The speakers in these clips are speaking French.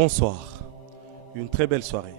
Bonsoir, une très belle soirée.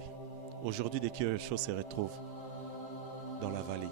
Aujourd'hui, des Kyosho se retrouvent dans la vallée.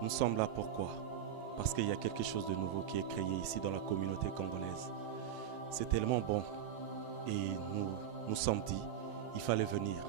Nous sommes là pourquoi? Parce qu'il y a quelque chose de nouveau qui est créé ici dans la communauté congolaise. C'est tellement bon et nous sommes dit, il fallait venir,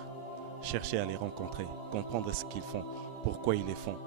chercher à les rencontrer, comprendre ce qu'ils font, pourquoi ils les font.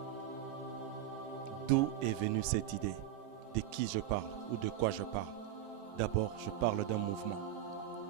D'où est venue cette idée? De qui je parle ou de quoi je parle? D'abord, je parle d'un mouvement.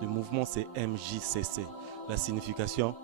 Le mouvement, c'est MJCC. La signification,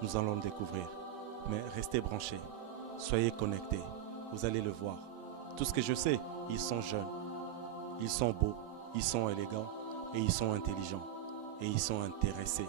nous allons le découvrir. Mais restez branchés, soyez connectés, vous allez le voir. Tout ce que je sais, ils sont jeunes, ils sont beaux, ils sont élégants et ils sont intelligents. Et ils sont intéressés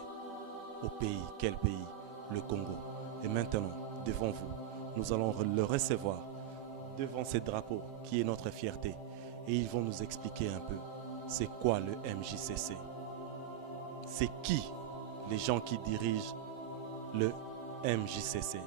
au pays. Quel pays? Le Congo. Et maintenant, devant vous, nous allons le recevoir devant ces drapeaux qui est notre fierté. Et ils vont nous expliquer un peu c'est quoi le MJCC. C'est qui les gens qui dirigent le MJCC.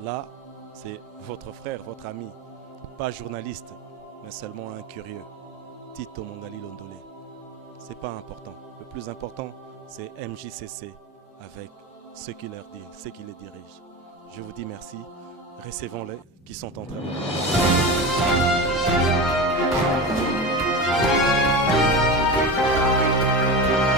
Là, c'est votre frère, votre ami, pas journaliste, mais seulement un curieux. Tito Mongali Londolé. C'est pas important. Le plus important, c'est MJCC avec ceux qui les dirigent. Je vous dis merci. Recevons-les qui sont en train de...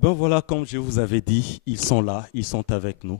Ben voilà, comme je vous avais dit, ils sont là, ils sont avec nous.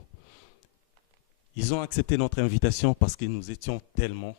Ils ont accepté notre invitation parce que nous étions tellement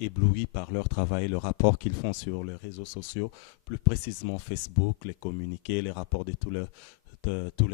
éblouis par leur travail, le rapport qu'ils font sur les réseaux sociaux, plus précisément Facebook, les communiqués, les rapports de toutes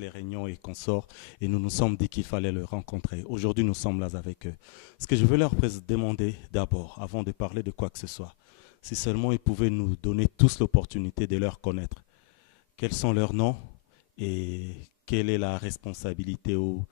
les réunions et consorts. Et nous nous sommes dit qu'il fallait les rencontrer. Aujourd'hui, nous sommes là avec eux. Ce que je veux leur demander d'abord, avant de parler de quoi que ce soit, si seulement ils pouvaient nous donner tous l'opportunité de leur connaître. Quels sont leurs noms et quelle est la responsabilité ou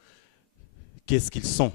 qu'est-ce qu'ils sont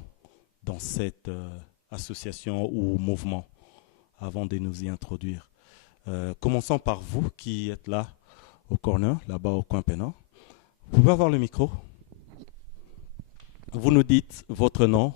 dans cette association ou mouvement avant de nous y introduire. Commençons par vous qui êtes là au corner, là-bas au coin peinant. Vous pouvez avoir le micro. Vous nous dites votre nom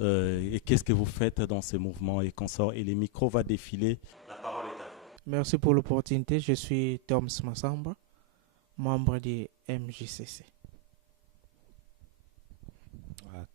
et qu'est-ce que vous faites dans ce mouvement et consorts et les micros vont défiler. La parole est à vous. Merci pour l'opportunité. Je suis Toms Massamba, membre du MJCC.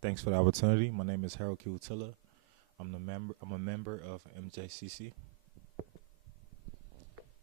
Thanks for the opportunity. My name is Harold Kiwutila. I'm a member of MJCC.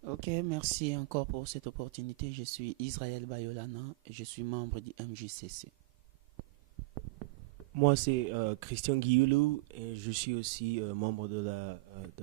Ok, merci encore pour cette opportunité. Je suis Israël Bayolana et je suis membre du MJCC. Moi, c'est Christian Guilloulou et je suis aussi membre de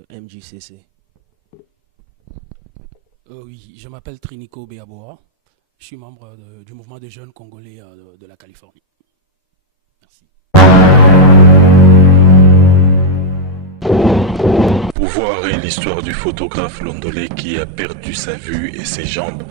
MJCC. Oui, je m'appelle Trinico Beaboa. Je suis membre du mouvement des jeunes congolais de la Californie. Merci. Pouvoir est l'histoire du photographe londolais qui a perdu sa vue et ses jambes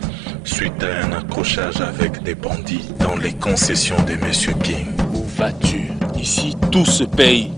suite à un accrochage avec des bandits dans les concessions de Monsieur King. Où vas-tu? Ici, tout se paye.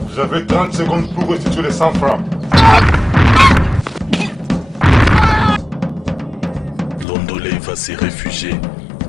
Vous avez 30 secondes pour restituer les 100 francs. Londolais va se réfugier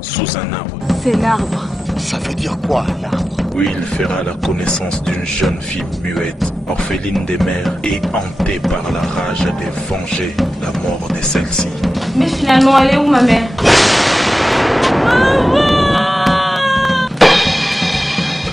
sous un arbre. C'est l'arbre. Ça veut dire quoi, l'arbre? Où il fera la connaissance d'une jeune fille muette, orpheline des mères et hantée par la rage de venger la mort de celle-ci. Mais finalement, elle est où ma mère?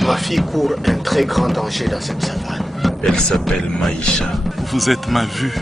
Ma fille court un très grand danger dans cette savane. Elle s'appelle Maïcha. Vous êtes ma vue,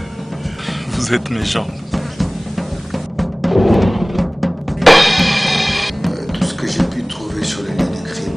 vous êtes mes jambes. Tout ce que j'ai pu trouver sur le lieu du crime,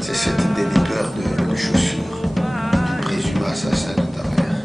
c'est cette dénigreur de chaussures du présumé assassin de ta mère.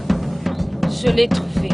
Je l'ai trouvé.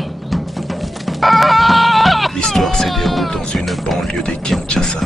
L'histoire se déroule dans une banlieue de Kinshasa.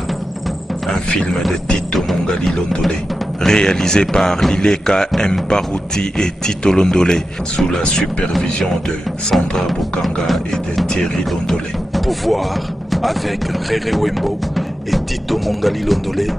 Un film de Tito Mongali Londolé, réalisé par Lileka Mbaruti et Tito Londolé, sous la supervision de Sandra Bokanga et de Thierry Londolé. Pouvoir avec Rere Wembo et Tito Mongali Londolé.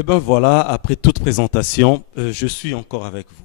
Eh bien voilà, après toute présentation, je suis encore avec vous.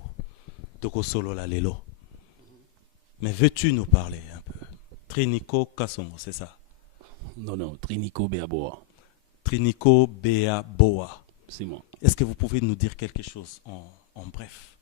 Tokosolo la lelo. Mais veux-tu nous parler un peu? Triniko Kasongo, c'est ça? Non, Trinico Beaboa. Triniko Beaboa. C'est moi. Est-ce que vous pouvez nous dire quelque chose en bref?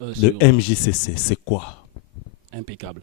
Le Sur- MJCC, c'est quoi? Impeccable.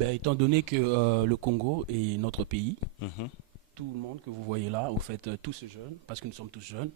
Étant donné que le Congo est notre pays, Mhm. tout le monde que vous voyez là, au fait, tous ces jeunes, parce que nous sommes tous jeunes,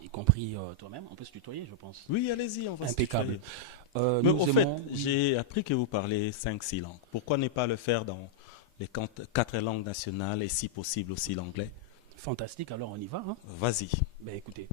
y compris toi-même, on peut se tutoyer, je pense. Oui, allez-y, on va Impeccable. se tutoyer. Mais Nous au fait, aimons- j'ai appris que vous parlez 5-6 langues. Pourquoi ne pas le faire dans les 4 langues nationales et si possible aussi l'anglais? Fantastique, alors on y va. Hein? Vas-y. Écoutez,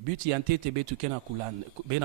but yante tebe tuke na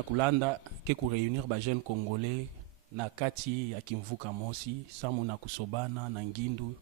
kulanda ke ku réunir ba jeunes congolais na kati ya Kimvuka Mosi, samu na kusobana na Ngindu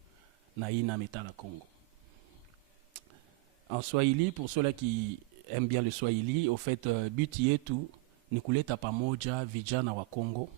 na ina metala Congo. En Swahili, pour ceux-là qui aiment bien le Swahili, au fait, but yetu ni kuleta pamoja vijana wa Congo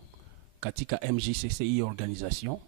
katika MJCC organisation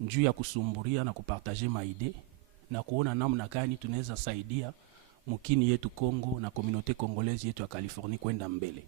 njuu ya kusumburia na kupartager maide na kuona namna gani tunaweza saidia mukini yetu Congo na communauté congolaise yetu ya Californie kwenda mbele.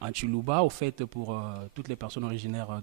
En Chiluba, au fait, pour toutes les personnes originaires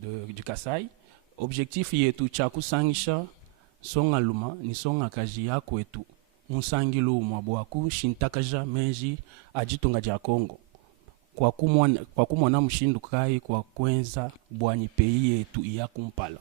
du Kasai, objectif yetu cha kusangisha songa luma ni songa kaji yako etu musangilo mwabwaku shintakaja menji ajitunga ja Congo kwa kumwana mshindu kai kwa kwenza bwanyi pays yetu iya kumpala.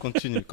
Continue.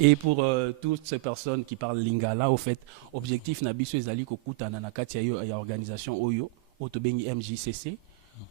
Et pour toutes ces personnes qui parlent lingala, au fait, objectif na biso ezali kokutana na kati ya organisation oyo otobengi MJCC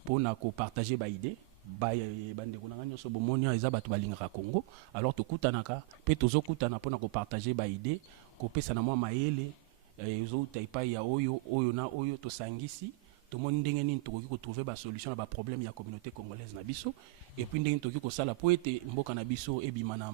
pour na ko partager ba idée bandeko na nyonso bomoni eza bato balingaka Congo, alors tokutanaka pe tozokutana pour na ko partager ba idée kopesa na mwa mayele ezouta epai ya oyo na oyo tosangisi tomoni ndenge nini tokoki kotrouver ba solution na ba problème ya communauté congolaise na biso, et puis ndenge tokoki kosala po ete mboka na biso ebima na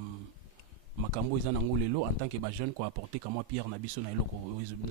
makambo eza nango lelo en tant que ba jeune ko apporter kamwa pierre na biso na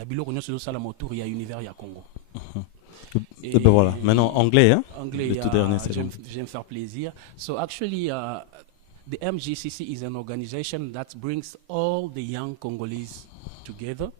biloko nyonso ezosala autour ya univers ya Congo. Et ben voilà, maintenant anglais, hein? Anglais, le tout dernier, c'est je vais me faire plaisir. So actually, the MJCC is an organization that brings all the young Congolese together.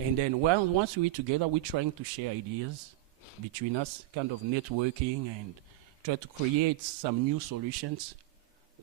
And then once we're together, we're trying to share ideas between us, kind of networking and try to create some new solutions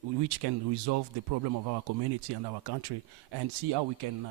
which can resolve the problem of our community and our country, and see how we can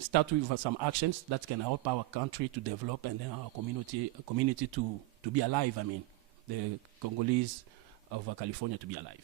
start with some actions that can help our country to develop and then our community to be alive. I mean, the Congolese of California to be alive.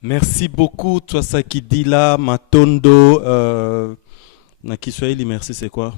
Merci beaucoup, Twasa Kidila, Matondo, na Kiswahili, merci, c'est quoi?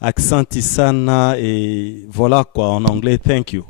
Accent Isana, et voilà quoi, en anglais, thank you.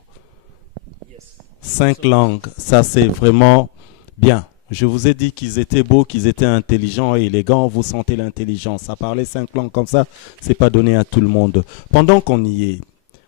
Yes. 5 langues, ça c'est vraiment bien. Je vous ai dit qu'ils étaient beaux, qu'ils étaient intelligents et élégants. Vous sentez l'intelligence. À parler 5 langues comme ça, c'est pas donné à tout le monde. Pendant qu'on y est,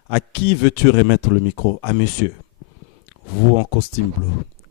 à qui veux-tu remettre le micro? À monsieur. Vous en costume bleu.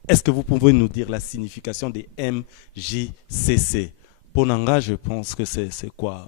Est-ce que vous pouvez nous dire la signification des MJCC? Ponanga, je pense que c'est quoi?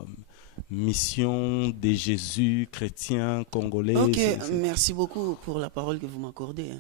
Mission de Jésus, chrétien, congolais. Ok, merci beaucoup pour la parole que vous m'accordez.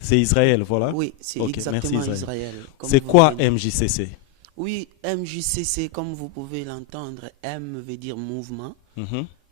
C'est Israël, voilà? Oui, c'est okay, exactement Israël. C'est quoi MJCC? Oui, MJCC, comme vous pouvez l'entendre, M veut dire mouvement,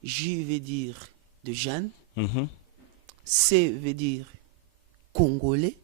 J veut dire de jeunes, C veut dire congolais,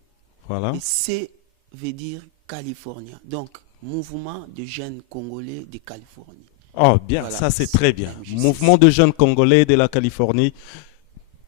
voilà. Et C veut dire californien. Donc, mouvement de jeunes congolais de Californie. Oh, bien, voilà, ça c'est très bien. Mouvement de jeunes Congolais de la Californie,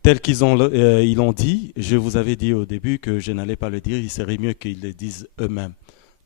tel qu'ils ils l'ont dit. Je vous avais dit au début que je n'allais pas le dire. Il serait mieux qu'ils le disent eux-mêmes.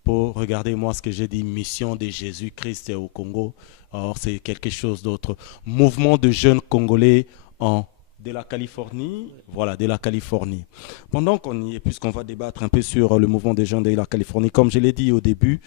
Pour regarder moi ce que j'ai dit, mission de Jésus-Christ au Congo. Or, c'est quelque chose d'autre. Mouvement de jeunes Congolais de la Californie. Voilà, de la Californie. Pendant qu'on y est, puisqu'on va débattre un peu sur le mouvement des jeunes de la Californie, comme je l'ai dit au début,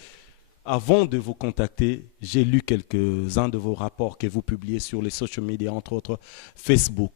avant de vous contacter, j'ai lu quelques-uns de vos rapports que vous publiez sur les social media, entre autres Facebook.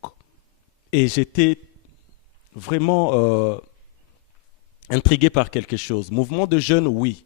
Et j'étais vraiment intrigué par quelque chose. Mouvement de jeunes, oui.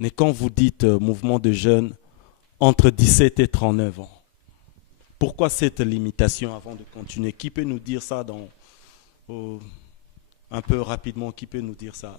Mais quand vous dites mouvement de jeunes, entre 17 et 39 ans, pourquoi cette limitation avant de continuer? Qui peut nous dire ça un peu rapidement? Qui peut nous dire ça?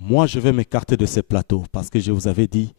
Moi, je vais m'écarter de ces plateaux parce que je vous avais dit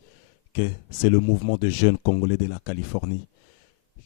que c'est le mouvement de jeunes Congolais de la Californie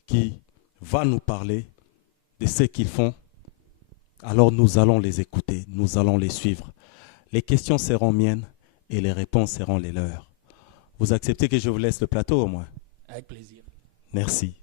qui va nous parler de ce qu'ils font. Alors nous allons les écouter, nous allons les suivre. Les questions seront miennes et les réponses seront les leurs. Vous acceptez que je vous laisse le plateau au moins? Avec plaisir. Merci.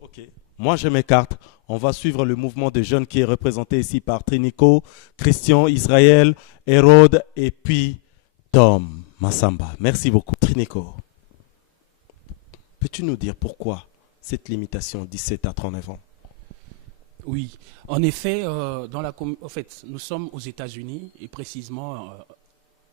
Ok. Moi, je m'écarte. On va suivre le mouvement de jeunes qui est représenté ici par Trinico, Christian, Israël, Hérode et puis Tom Massamba. Merci beaucoup. Trinico, peux-tu nous dire pourquoi cette limitation 17 à 39 ans? Oui, en effet, en fait, nous sommes aux États-Unis et précisément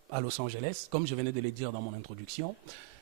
à Los Angeles, comme je venais de le dire dans mon introduction,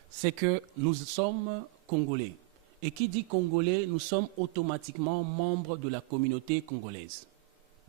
c'est que nous sommes Congolais. Et qui dit Congolais, nous sommes automatiquement membres de la communauté congolaise,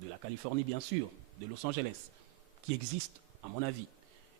de la Californie bien sûr, de Los Angeles, qui existe à mon avis.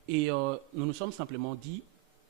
Et nous nous sommes simplement dit,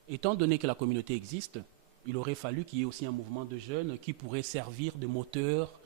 étant donné que la communauté existe, il aurait fallu qu'il y ait aussi un mouvement de jeunes qui pourrait servir de moteur,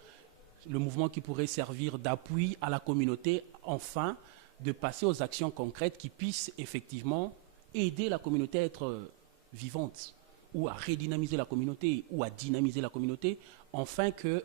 le mouvement qui pourrait servir d'appui à la communauté, enfin, de passer aux actions concrètes qui puissent effectivement aider la communauté à être vivante, ou à redynamiser la communauté, ou à dynamiser la communauté, afin qu'il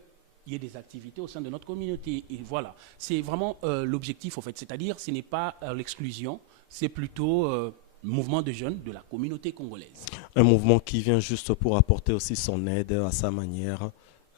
y ait des activités au sein de notre communauté. Et voilà, c'est vraiment l'objectif, en fait. C'est-à-dire, ce n'est pas l'exclusion, c'est plutôt le mouvement de jeunes de la communauté congolaise. Un mouvement qui vient juste pour apporter aussi son aide à sa manière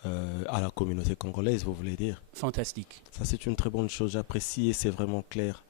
à la communauté congolaise, vous voulez dire? Fantastique. Ça, c'est une très bonne chose, j'apprécie et c'est vraiment clair.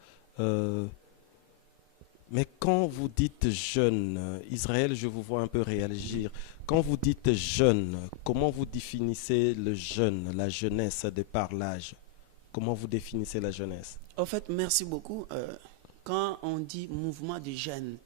Mais quand vous dites jeune, Israël, je vous vois un peu réagir. Quand vous dites jeune, comment vous définissez le jeune, la jeunesse de par l'âge? Comment vous définissez la jeunesse? En fait, merci beaucoup. Quand on dit mouvement de jeunes,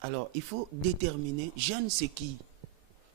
alors il faut déterminer jeune c'est qui?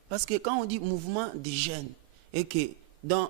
Parce que quand on dit mouvement de jeunes, et que dans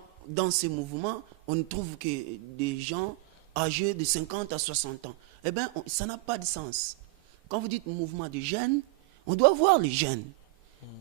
ces mouvements, on ne trouve que des gens âgés de 50 à 60 ans, eh bien, ça n'a pas de sens. Quand vous dites mouvement de jeunes, on doit voir les jeunes.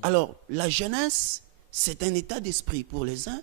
Alors, la jeunesse, c'est un état d'esprit pour les uns,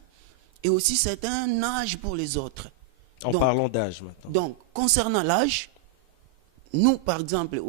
et aussi c'est un âge pour les autres. En parlant d'âge maintenant. Donc, concernant l'âge, nous, par exemple,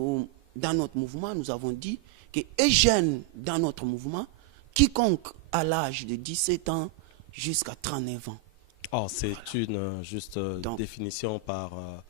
dans notre mouvement, nous avons dit que est jeune dans notre mouvement, quiconque à l'âge de 17 ans jusqu'à 39 ans. Oh, c'est une juste définition par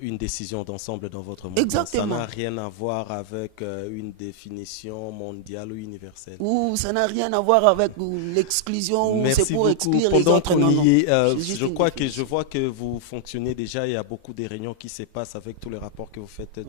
une décision d'ensemble dans votre mouvement. Exactement. Ça n'a rien à voir avec une définition mondiale ou universelle. Ou ça n'a rien à voir avec l'exclusion, ou c'est pour exclure les autres. Pendant qu'on y est, je vois que vous fonctionnez déjà. Il y a beaucoup de réunions qui se passent avec tous les rapports que vous faites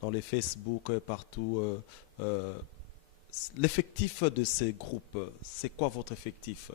dans les Facebook, partout. L'effectif de ces groupes, c'est quoi votre effectif?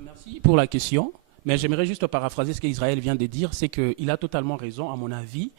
Merci pour la question, mais j'aimerais juste paraphraser ce qu'Israël vient de dire, c'est qu'il a totalement raison à mon avis,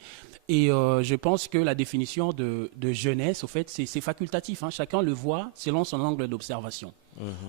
et je pense que la définition de jeunesse, au fait, c'est facultatif, hein. Chacun le voit selon son angle d'observation.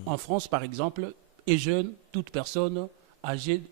En France, par exemple, est jeune toute personne âgée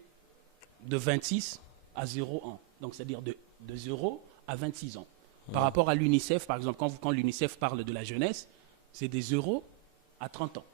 de 26 à 0 ans, donc c'est-à-dire de 0 à 26 ans. Par rapport à l'UNICEF, par exemple, quand l'UNICEF parle de la jeunesse, c'est des 0 à 30 ans.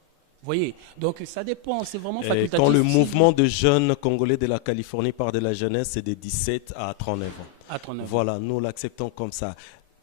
Vous voyez? Donc ça dépend, c'est vraiment facultatif. Quand le mouvement de jeunes congolais de la Californie parle de la jeunesse, c'est de 17 à 39 ans. À 39 ans. Voilà, nous l'acceptons comme ça.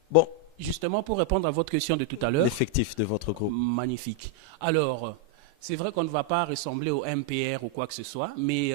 Bon. Justement, pour répondre à votre question de tout à l'heure. L'effectif de votre groupe. Magnifique. Alors, c'est vrai qu'on ne va pas ressembler au MPR ou quoi que ce soit, mais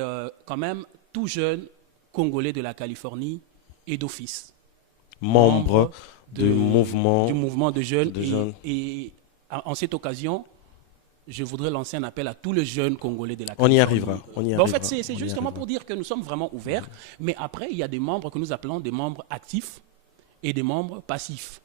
quand même, tout jeune Congolais de la Californie est d'office. Membre du mouvement de jeunes. Et en cette occasion, je voudrais lancer un appel à tous les jeunes Congolais de la Californie. On y arrivera. En fait, c'est justement pour dire que nous sommes vraiment ouverts. Mais après, il y a des membres que nous appelons des membres actifs et des membres passifs.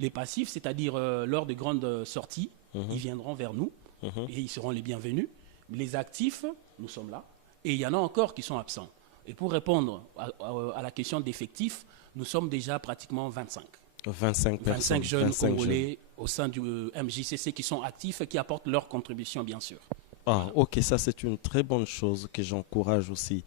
Les passifs, c'est-à-dire lors de grandes sorties, ils viendront vers nous et ils seront les bienvenus. Les actifs, nous sommes là. Et il y en a encore qui sont absents. Et pour répondre à la question d'effectifs, nous sommes déjà pratiquement 25. 25 jeunes Congolais au sein du MJCC qui sont actifs et qui apportent leur contribution, bien sûr. Ah, ok, ça c'est une très bonne chose que j'encourage aussi.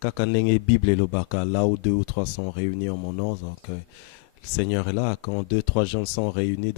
Kakanenge Bible et Lobaka, là où 2 ou 3 sont réunis en mon nom, donc le Seigneur est là. Quand 2 ou 3 jeunes sont réunis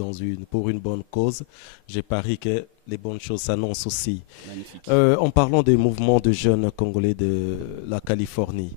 pour une bonne cause, j'ai parié que les bonnes choses s'annoncent aussi. Magnifique. En parlant des mouvements de jeunes Congolais de la Californie,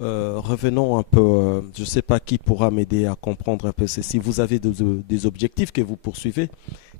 revenons un peu, je ne sais pas qui pourra m'aider à comprendre un peu. Si vous avez des objectifs que vous poursuivez,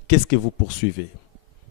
qu'est-ce que vous poursuivez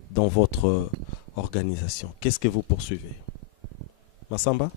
dans votre organisation? Qu'est-ce que vous poursuivez? Massamba?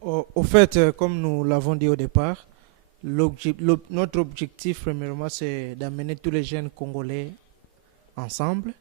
Au fait, comme nous l'avons dit au départ, notre objectif, premièrement, c'est d'amener tous les jeunes Congolais ensemble,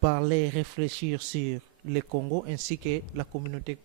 parler, réfléchir sur le Congo ainsi que la communauté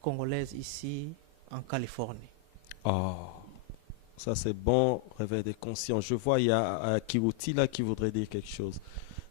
congolaise ici en Californie. Oh, ça c'est bon, réveil des consciences. Je vois, il y a Kiwuti là qui voudrait dire quelque chose.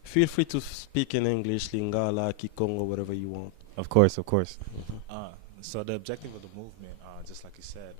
Feel free to speak in English, Lingala, Kikongo, whatever you want. Of course, of course. So the objective of the movement, just like you said,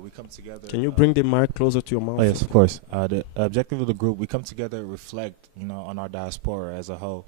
we come together. Can you bring the mic closer to your mouth? Oh, yes, of course. The objective of the group, we come together, reflect, on our diaspora as a whole,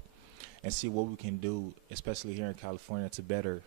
and see what we can do, especially here in California, to better,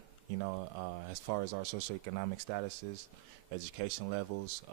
as far as our socioeconomic statuses, education levels,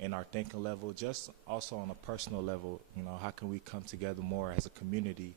and our thinking level, just also on a personal level, how can we come together more as a community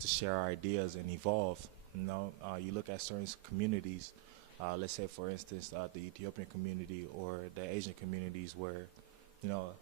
to share our ideas and evolve? You look at certain communities, let's say, for instance, the Ethiopian community or the Asian communities where,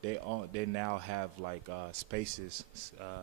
they now have like spaces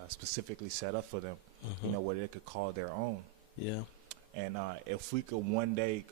specifically set up for them, where they could call their own. Yeah. And if we could one day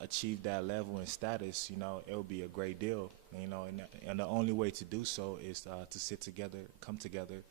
achieve that level and status, it would be a great deal. And the only way to do so is to sit together, come together,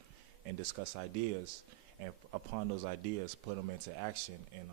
and discuss ideas. And upon those ideas, put them into action, and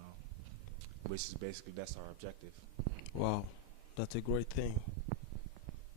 which is basically, that's our objective. Wow, that's a great thing.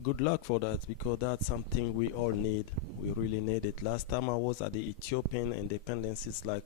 Good luck for that, because that's something we all need. We really need it. Last time I was at the Ethiopian independence, it's like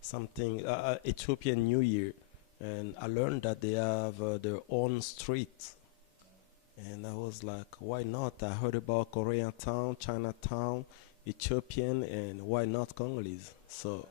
something, Ethiopian New Year, and I learned that they have their own street. And I was like, why not? I heard about Korean town, Chinatown, Ethiopian, and why not Congolese? So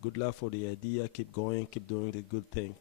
good luck for the idea. Keep going, keep doing the good thing.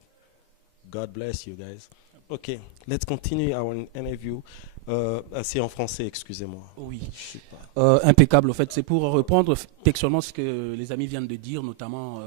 God bless you guys. Okay, let's continue our interview. C'est en français, excusez-moi. Oui, impeccable. En fait, c'est pour reprendre textuellement ce que les amis viennent de dire, notamment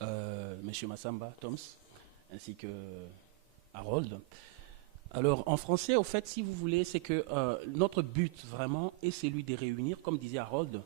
M. Massamba, Toms, ainsi que Harold. Alors, en français, au fait, si vous voulez, c'est que notre but vraiment est celui de réunir, comme disait Harold,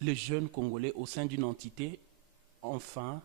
les jeunes Congolais au sein d'une entité, enfin,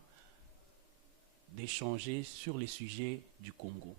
d'échanger sur les sujets du Congo.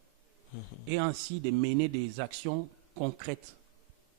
Et ainsi de mener des actions concrètes,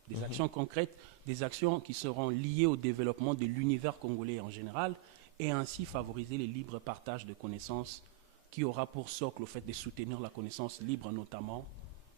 des actions qui seront liées au développement de l'univers congolais en général, et ainsi favoriser le libre partage de connaissances qui aura pour socle au fait de soutenir la connaissance libre, notamment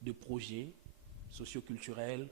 de projets socioculturels,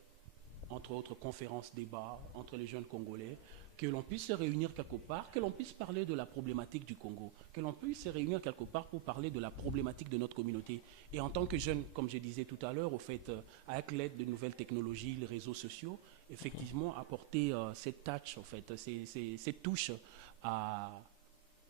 entre autres conférences, débats entre les jeunes Congolais, que l'on puisse se réunir quelque part, que l'on puisse parler de la problématique du Congo, que l'on puisse se réunir quelque part pour parler de la problématique de notre communauté. Et en tant que jeune, comme je disais tout à l'heure, au fait, avec l'aide de nouvelles technologies, les réseaux sociaux, effectivement, apporter cette touch, en fait, cette touche à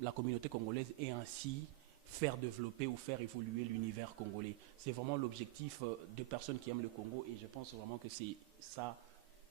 la communauté congolaise et ainsi faire développer ou faire évoluer l'univers congolais. C'est vraiment l'objectif des personnes qui aiment le Congo et je pense vraiment que c'est ça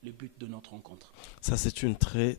le but de notre rencontre. Ça, c'est une très...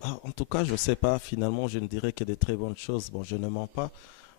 en tout cas, je ne sais pas, finalement, je ne dirais que des très bonnes choses. Bon, je ne mens pas,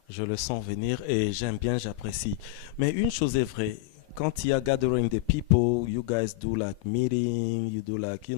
je le sens venir et j'aime bien, j'apprécie. Mais une chose est vraie, quand il y a gathering the people, you guys do like meeting, you do like,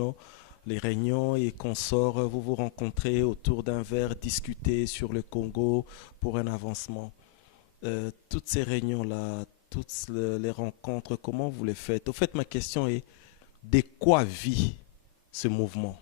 les réunions et consorts, vous vous rencontrez autour d'un verre, discutez sur le Congo pour un avancement. Toutes ces réunions-là, toutes les rencontres, comment vous les faites? Au fait, ma question est, de quoi vit ce mouvement?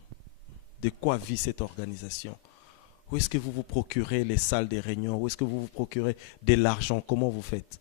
De quoi vit cette organisation? Où est-ce que vous vous procurez les salles des réunions? Où est-ce que vous vous procurez de l'argent? Comment vous faites?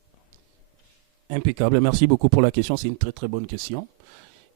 Impeccable, merci beaucoup pour la question, c'est une très très bonne question.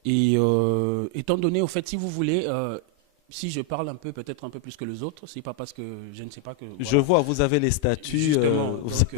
Et étant donné, au fait, si vous voulez, si je parle un peu, peut-être un peu plus que les autres, c'est pas parce que je ne sais pas que... Voilà. Je vois, vous avez les statuts. Justement, donc,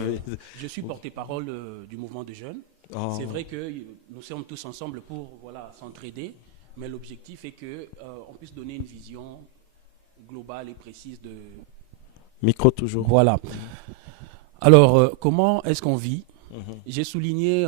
je suis porte-parole du mouvement de jeunes. Oh. C'est vrai que nous sommes tous ensemble pour s'entraider, mais l'objectif est qu'on puisse donner une vision globale et précise de... Micro toujours. Voilà. Alors, comment est-ce qu'on vit? J'ai souligné...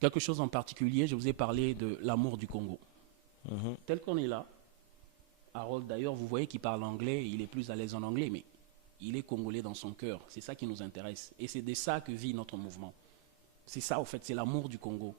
quelque chose en particulier, je vous ai parlé de l'amour du Congo. Tel qu'on est là, Harold d'ailleurs, vous voyez qu'il parle anglais, il est plus à l'aise en anglais, mais il est congolais dans son cœur. C'est ça qui nous intéresse. Et c'est de ça que vit notre mouvement. C'est ça, au fait, c'est l'amour du Congo.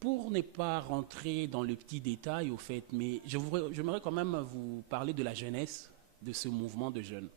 Pour ne pas rentrer dans le petit détail, au fait, mais j'aimerais quand même vous parler de la jeunesse de ce mouvement de jeunes.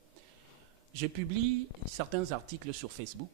Je publie certains articles sur Facebook,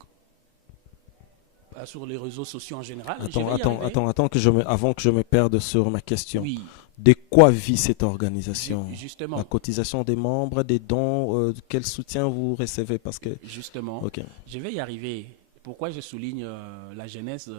sur les réseaux sociaux en général. Avant que je me perde sur ma question. Oui. De quoi vit cette organisation? Justement. La cotisation des membres, des dons, quel soutien vous recevez? Parce que... Justement, okay. Je vais y arriver. Pourquoi je souligne la genèse,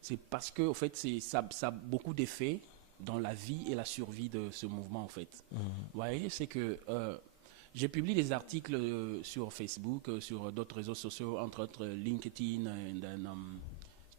c'est parce que au fait, ça a beaucoup d'effets dans la vie et la survie de ce mouvement. En fait. Vous voyez, c'est que j'ai publié des articles sur Facebook, sur d'autres réseaux sociaux, entre autres LinkedIn et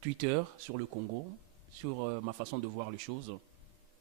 Twitter, sur le Congo, sur ma façon de voir les choses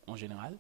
en général.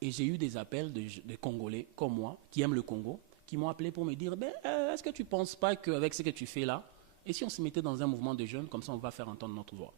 Et j'ai eu des appels de Congolais comme moi, qui aiment le Congo, qui m'ont appelé pour me dire est-ce que tu ne penses pas qu'avec ce que tu fais là, et si on se mettait dans un mouvement de jeunes, comme ça on va faire entendre notre voix?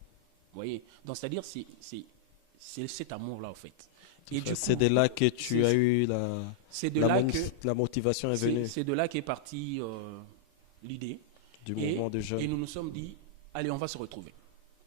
Vous voyez? Donc c'est-à-dire c'est cet amour-là, en fait. C'est de là que tu as eu la motivation est venue. C'est de là qu'est partie l'idée du mouvement de jeunes. Et nous nous sommes dit, allez, on va se retrouver.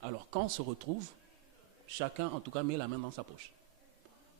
Alors quand on se retrouve, chacun en tout cas met la main dans sa poche.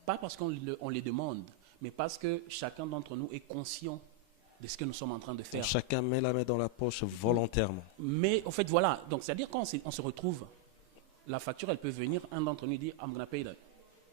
Pas parce qu'on les demande, mais parce que chacun d'entre nous est conscient de ce que nous sommes en train de faire. Donc, chacun met la main dans la poche volontairement. Mais au fait, voilà. Donc c'est-à-dire quand on se retrouve, la facture, elle peut venir, un d'entre nous dit, I'm gonna pay that.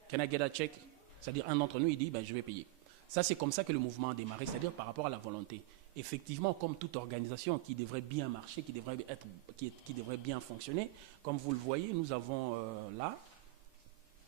Can I get a check? C'est-à-dire, un d'entre nous, il dit, je vais payer. Ça, c'est comme ça que le mouvement a démarré, c'est-à-dire par rapport à la volonté. Effectivement, comme toute organisation qui devrait bien marcher, qui devrait bien fonctionner, comme vous le voyez, nous avons là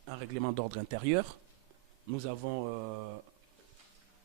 un règlement d'ordre intérieur, nous avons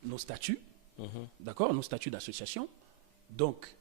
nos statuts, d'accord, nos statuts d'association. Donc,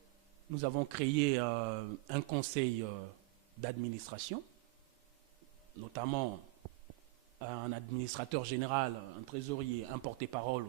nous avons créé un conseil d'administration, notamment un administrateur général, un trésorier, un porte-parole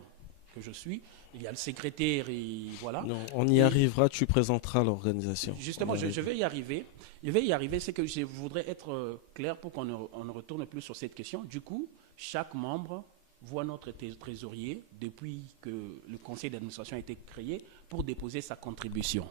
que je suis. Il y a le secrétaire et voilà. Non, on y arrivera, tu présenteras l'organisation. Justement, je vais y arriver. Je vais y arriver, c'est que je voudrais être clair pour qu'on ne retourne plus sur cette question. Du coup, chaque membre voit notre trésorier depuis que le conseil d'administration a été créé pour déposer sa contribution.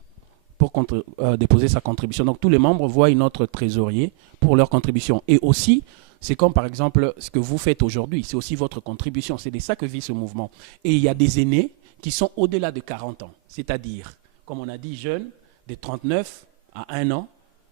Déposer sa contribution. Donc tous les membres voient notre trésorier pour leur contribution. Et aussi, c'est comme par exemple ce que vous faites aujourd'hui, c'est aussi votre contribution. C'est de ça que vit ce mouvement. Et il y a des aînés qui sont au-delà de 40 ans. C'est-à-dire, comme on a dit, jeunes, de 39 à 1 an,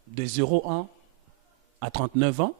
de 0 ans à 39 ans.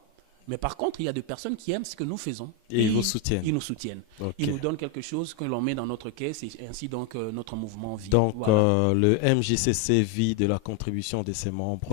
Mais par contre, il y a des personnes qui aiment ce que nous faisons. Et ils vous soutiennent. Ils nous soutiennent. Okay. Ils nous donnent quelque chose que l'on met dans notre caisse et ainsi donc notre mouvement vit. Donc voilà. le MJCC vit de la contribution de ses membres,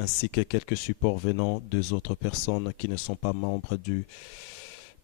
ainsi que quelques supports venant des autres personnes qui ne sont pas membres du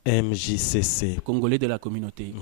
MJCC. Congolais de la communauté.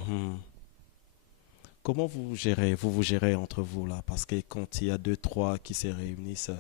Comment vous gérez entre vous là? Parce que quand il y a 2-3 qui se réunissent,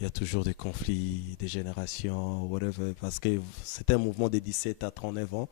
il y a toujours des conflits, des générations, whatever, parce que c'est un mouvement de 17 à 39 ans.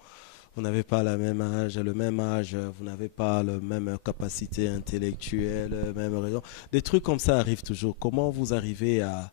Vous n'avez pas le même âge, vous n'avez pas la même capacité intellectuelle, même raison. Des trucs comme ça arrivent toujours. Comment vous arrivez à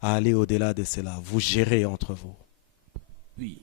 aller au-delà de cela? Vous gérez entre vous? Oui,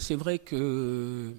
c'est vrai que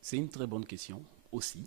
c'est une très bonne question aussi.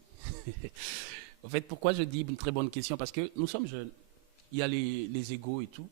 En fait, pourquoi je dis une très bonne question? Parce que nous sommes jeunes. Il y a les égos et tout.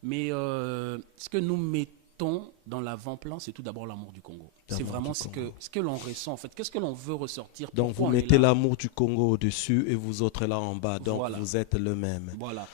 Mais ce que nous mettons dans l'avant-plan, c'est tout d'abord l'amour du Congo. C'est vraiment ce que l'on ressent, en fait. Qu'est-ce que l'on veut ressortir? Donc vous mettez l'amour du Congo au-dessus et vous autres là en bas. Donc voilà. Vous êtes le même. Voilà.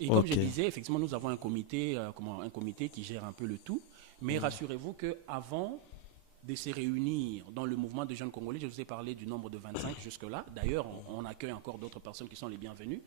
Et comme je disais, effectivement, nous avons un comité qui gère un peu le tout. Mais rassurez-vous qu'avant de se réunir dans le mouvement des jeunes Congolais, je vous ai parlé du nombre de 25 jusque-là. D'ailleurs, on accueille encore d'autres personnes qui sont les bienvenues.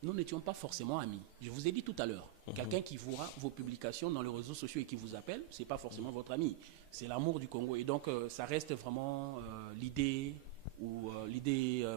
Nous n'étions pas forcément amis. Je vous ai dit tout à l'heure, quelqu'un qui voit vos publications dans les réseaux sociaux et qui vous appelle, ce n'est pas forcément votre ami. C'est l'amour du Congo. Et donc, ça reste vraiment l'idée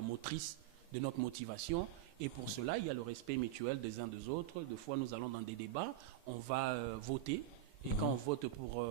motrice de notre motivation. Et pour cela, il y a le respect mutuel des uns des autres. Des fois, nous allons dans des débats, on va voter. Et quand on vote pour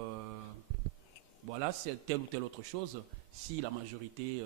c'est telle ou telle autre chose, si la majorité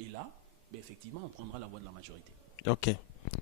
est là, effectivement, on prendra la voix de la majorité. Ok.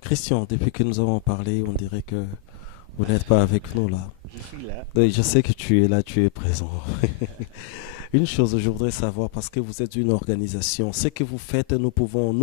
Christian, depuis que nous avons parlé, on dirait que vous n'êtes pas avec nous là. Je suis là. Je sais que tu es là, tu es présent. Une chose, je voudrais savoir, parce que vous êtes une organisation, ce que vous faites, nous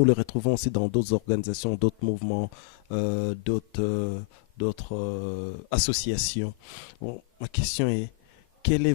le retrouvons aussi dans d'autres organisations, d'autres mouvements, d'autres d'autres associations. Bon, ma question est, quels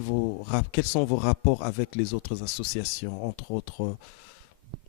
sont vos rapports avec les autres associations, entre autres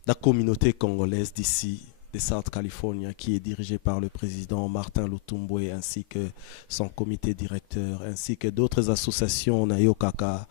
la communauté congolaise d'ici, de South California, qui est dirigée par le président Martin Lutumbwe, ainsi que son comité directeur, ainsi que d'autres associations, Nayokaka.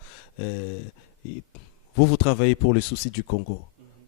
Vous travaillez pour les soucis du Congo.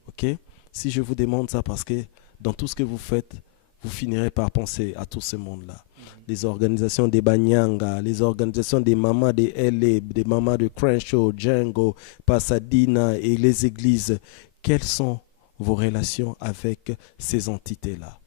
Ok? Si je vous demande ça, parce que dans tout ce que vous faites, vous finirez par penser à tout ce monde-là. Les organisations des Banyanga, les organisations des mamas de LA, des mamas de Crenshaw, Django, Pasadena et les églises. Quelles sont vos relations avec ces entités-là?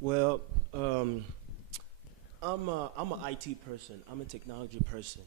Well, I'm an IT person. I'm a technology person.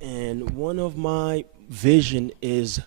And one of my vision is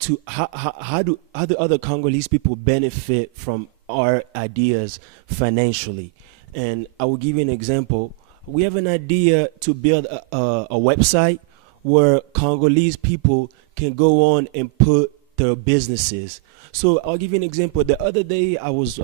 to how do other Congolese people benefit from our ideas financially. And I will give you an example. We have an idea to build a website where Congolese people can go on and put their businesses. So I'll give you an example. The other day I was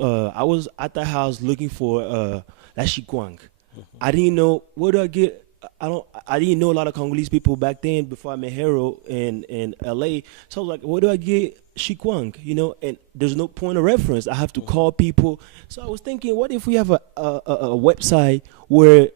at the house looking for La Chikwang. I didn't know where do I get. I didn't know a lot of Congolese people back then before I met Harold in LA. So I was like, where do I get Shikwang? You know, and there's no point of reference. I have to call people. So I was thinking, what if we have a website where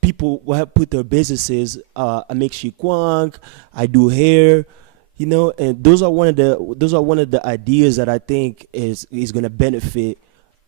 people will have put their businesses. I make Shikwang, I do hair, you know, and those are one of the ideas that I think is going to benefit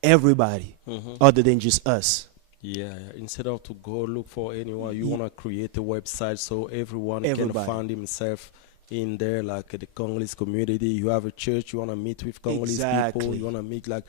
everybody other than just us. Yeah, instead of to go look for anyone, you want to create a website so everyone can find himself in there, like the Congolese community. You have a church, you want to meet with Congolese people, you want to meet like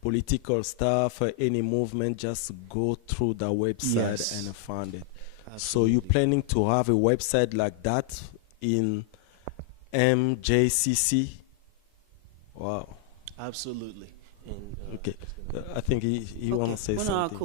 political stuff, any movement, just go through the website and find it. Absolutely. So you're planning to have a website like that in MJCC? Wow. Absolutely. Okay. I think he want to say something.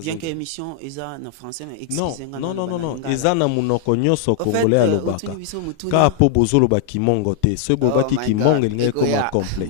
Bien que émission eza na français mais excusez-moi. Non. Eza na munoko nyoso congolais alobaka. Ka po bozolo ba kimongo te. Ce boba ki kimongo ngé comme complet.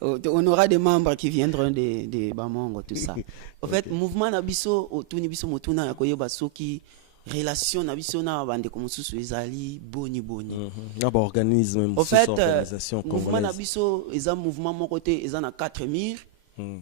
On aura des membres qui viendront de Bamongo tout ça. En fait, mouvement na biso otuni biso mutuna yakoyeba soki relation na biso na bande comme susu ezali boni na ba organisme en fait organisation congolaise mouvement na biso eza mouvement mon côté eza na 4 murs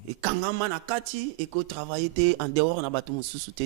et kangama na kati et ko travailler te en dehors na batu mususu te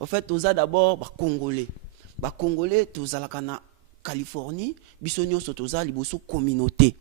en fait oza d'abord ba congolais tozalaka na Californie biso nyonso toza liboso communauté.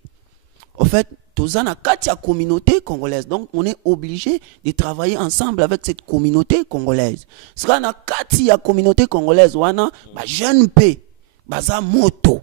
En fait, tous en a quatre communautés congolaises. Donc, on est obligé de travailler ensemble avec cette communauté congolaise. Parce qu'on a quatre communautés congolaises. On a jeune paix, baza moto.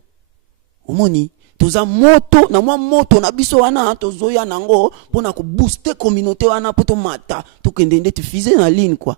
Omoni, tous en moto, na moi moto na biso wana tozoya nango pour na ko booster communauté wana pour to mata, to kendende te fiser na ligne quoi.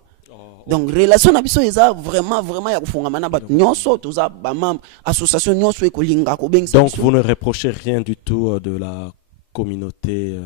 Donc relation na biso eza vraiment ya kufunga mana bat nyonso toza ba membre association nyonso ekolinga ko bengisa. Donc vous ne reprochez rien du tout de la communauté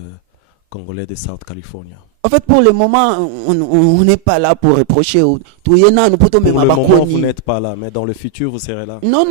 congolaise de South California. En fait pour le moment on n'est pas là pour reprocher tout yena nous poto même ba koni. Pour le moment vous n'êtes pas là mais dans le futur vous serez là. Non.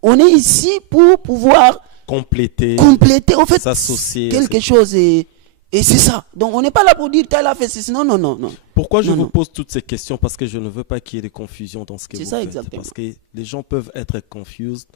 On est ici pour pouvoir compléter en fait s'associer quelque chose et c'est ça. Donc on n'est pas là pour dire tel a fait ceci. Non. Pourquoi je vous pose toutes ces questions? Parce que je ne veux pas qu'il y ait de confusion dans ce que vous faites. Exactement. Parce que les gens peuvent être confused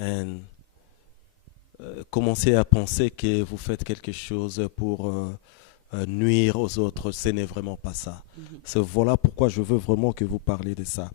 et commencer à penser que vous faites quelque chose pour nuire aux autres. Ce n'est vraiment pas ça. Voilà pourquoi je veux vraiment que vous parliez de ça.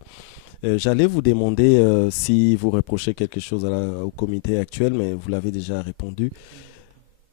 J'allais vous demander si vous reprochez quelque chose au comité actuel, mais vous l'avez déjà répondu.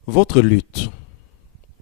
Votre lutte.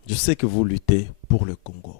Je sais que vous luttez pour le Congo.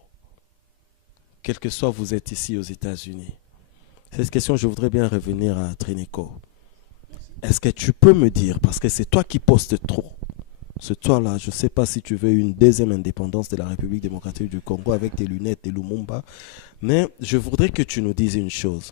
Quel que soit vous êtes ici aux États-Unis. Cette question, je voudrais bien revenir à Triniko. Est-ce que tu peux me dire, parce que c'est toi qui postes trop, c'est toi là, je ne sais pas si tu veux une deuxième indépendance de la République démocratique du Congo avec tes lunettes et Lumumba, mais je voudrais que tu nous dises une chose.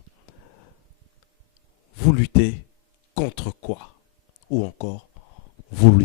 Vous luttez contre quoi? Ou encore, vous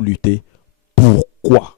luttez pourquoi?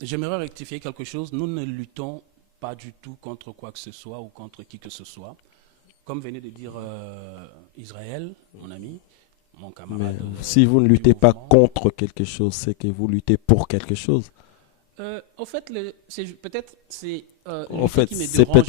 J'aimerais rectifier quelque chose. Nous ne luttons pas du tout contre quoi que ce soit ou contre qui que ce soit. Comme venait de dire Israël, mon ami, mon camarade. Si vous ne luttez pas contre quelque chose, c'est que vous luttez pour quelque chose. En fait, peut-être c'est. En fait,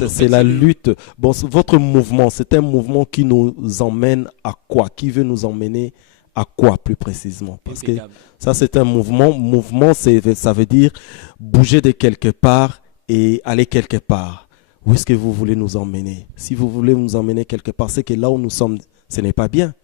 c'est la lutte. Bon, votre mouvement, c'est un mouvement qui nous emmène à quoi? Qui veut nous emmener à quoi plus précisément? Parce que ça, c'est un mouvement. Mouvement, ça veut dire bouger de quelque part et aller quelque part. Où est-ce que vous voulez nous emmener? Si vous voulez nous emmener quelque part, c'est que là où nous sommes, ce n'est pas bien.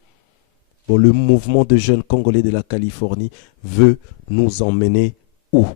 Bon, le mouvement de jeunes Congolais de la Californie veut nous emmener où?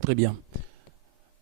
Très bien.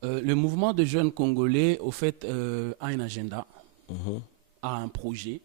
Le mouvement de jeunes Congolais, au fait, a un agenda, a un projet.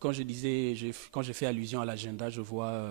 Quand j'ai fait allusion à l'agenda, je vois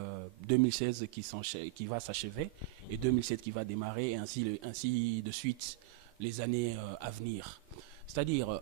2016 qui va s'achever et 2007 qui va démarrer, et ainsi de suite les années à venir. C'est-à-dire,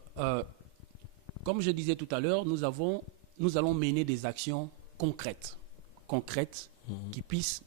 comme je disais tout à l'heure, nous allons mener des actions concrètes qui puissent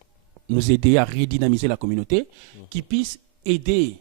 nous aider à redynamiser la communauté, qui puissent aider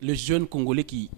les jeunes Congolais qui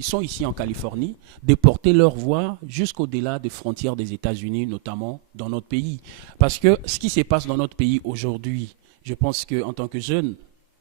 sont ici en Californie, de porter leur voix jusqu'au-delà des frontières des États-Unis, notamment dans notre pays. Parce que ce qui se passe dans notre pays aujourd'hui, je pense qu'en tant que jeunes,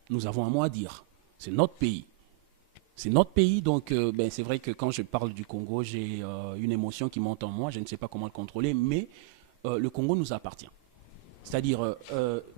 nous avons un mot à dire. C'est notre pays. C'est notre pays, donc c'est vrai que quand je parle du Congo, j'ai une émotion qui monte en moi, je ne sais pas comment le contrôler, mais le Congo nous appartient. C'est-à-dire,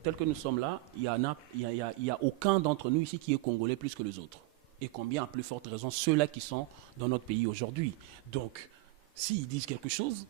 tel que nous sommes là, il n'y a aucun d'entre nous ici qui est Congolais plus que les autres. Et combien, à plus forte raison, ceux-là qui sont dans notre pays aujourd'hui. Donc, s'ils disent quelque chose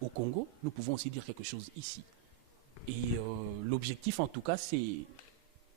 au Congo, nous pouvons aussi dire quelque chose ici. Et l'objectif, en tout cas, c'est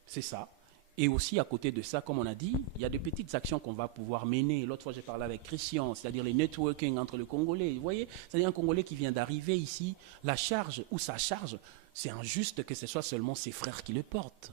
ça. Et aussi, à côté de ça, comme on a dit, il y a des petites actions qu'on va pouvoir mener. L'autre fois, j'ai parlé avec Christian, c'est-à-dire les networking entre le Congolais. Vous voyez, c'est-à-dire un Congolais qui vient d'arriver ici, la charge ou sa charge, c'est injuste que ce soit seulement ses frères qui le portent.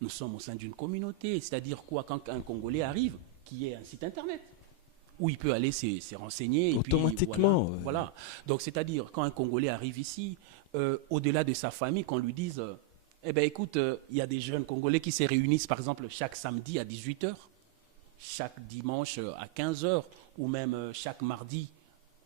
Nous sommes au sein d'une communauté, c'est-à-dire quoi, quand un Congolais arrive, qui ait un site internet, où il peut aller se renseigner. Automatiquement. Et puis, voilà. Donc, c'est-à-dire, quand un Congolais arrive ici, au-delà de sa famille, qu'on lui dise, écoute, il y a des jeunes Congolais qui se réunissent, par exemple, chaque samedi à 18h, chaque dimanche à 15h, ou même chaque mardi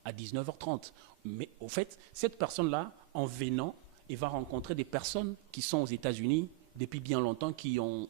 à 19h30. Mais au fait, cette personne-là, en venant, il va rencontrer des personnes qui sont aux États-Unis depuis bien longtemps, qui ont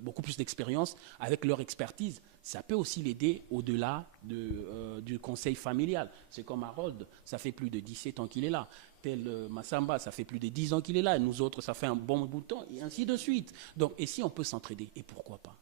beaucoup plus d'expérience avec leur expertise. Ça peut aussi l'aider au-delà du conseil familial. C'est comme Harold, ça fait plus de 17 ans qu'il est là. Tel Massamba, ça fait plus de 10 ans qu'il est là. Et nous autres, ça fait un bon bout de temps, et ainsi de suite. Donc, et si on peut s'entraider, et pourquoi pas?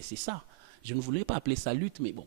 C'est ça. Je ne voulais pas appeler ça lutte, mais bon.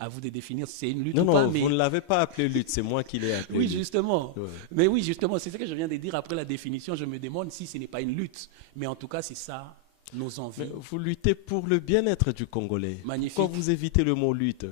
À vous de définir si c'est une lutte ou pas. Non, vous ne l'avez pas appelé lutte, c'est moi qui l'ai appelé. Oui, justement. Ouais. Mais oui, justement, c'est ce que je viens de dire. Après la définition, je me demande si ce n'est pas une lutte. Mais en tout cas, c'est ça, nos envies. Mais vous luttez pour le bien-être du Congolais. Magnifique. Pourquoi vous évitez le mot lutte?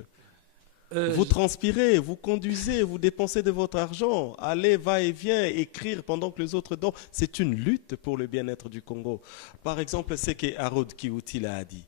Vous transpirez, vous conduisez, vous dépensez de votre argent. Allez, va et viens, écrire pendant que les autres dorment. C'est une lutte pour le bien-être du Congo. Par exemple, ce que Harold Kiwuti a dit.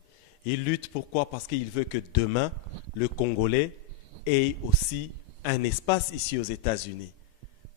Il lutte pourquoi? Parce qu'il veut que demain, le Congolais ait aussi un espace ici aux États-Unis.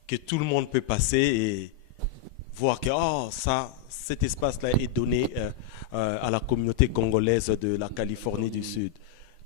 Que tout le monde peut passer et voir que cet espace-là est donné à la communauté congolaise de la Californie du Sud.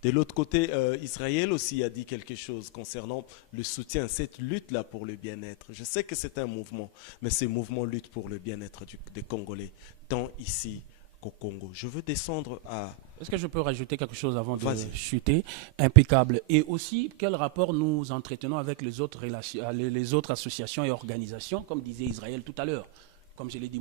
De l'autre côté, Israël aussi a dit quelque chose concernant le soutien, cette lutte-là pour le bien-être. Je sais que c'est un mouvement, mais ce mouvement lutte pour le bien-être des Congolais, tant ici qu'au Congo. Je veux descendre à... Est-ce que je peux rajouter quelque chose avant de chuter? Impeccable. Et aussi, quel rapport nous entretenons avec les autres associations et organisations, comme disait Israël tout à l'heure, comme je l'ai dit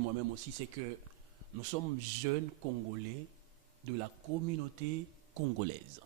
moi-même aussi, c'est que nous sommes jeunes Congolais de la communauté congolaise.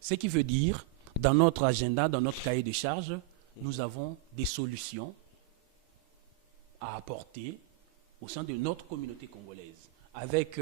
Ce qui veut dire, dans notre agenda, dans notre cahier de charges, nous avons des solutions à apporter au sein de notre communauté congolaise, avec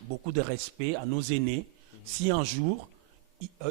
beaucoup de respect à nos aînés. Si un jour,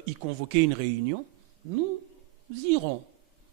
ils convoquaient une réunion, nous irons.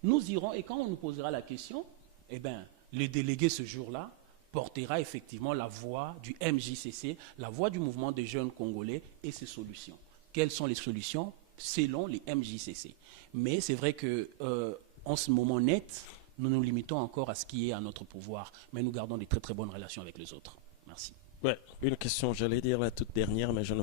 Nous irons, et quand on nous posera la question, le délégué ce jour-là portera effectivement la voix du MJCC, la voix du mouvement des jeunes Congolais et ses solutions. Quelles sont les solutions selon les MJCC? Mais c'est vrai qu'en ce moment net, nous nous limitons encore à ce qui est à notre pouvoir, mais nous gardons de très très bonnes relations avec les autres. Merci. Ouais, une question, j'allais dire la toute dernière, mais je ne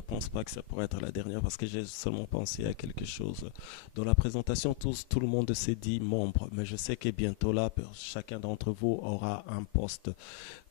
pense pas que ça pourrait être la dernière parce que j'ai seulement pensé à quelque chose. Dans la présentation, tout le monde s'est dit membre, mais je sais que bientôt là, chacun d'entre vous aura un poste.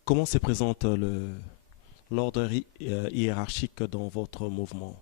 Comment se présente l'ordre hiérarchique dans votre mouvement?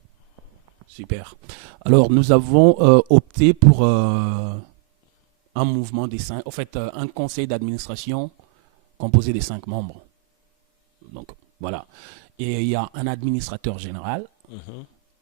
Super. Alors, nous avons opté pour un mouvement des 5, en fait, un conseil d'administration composé des 5 membres. Donc, voilà. Et il y a un administrateur général.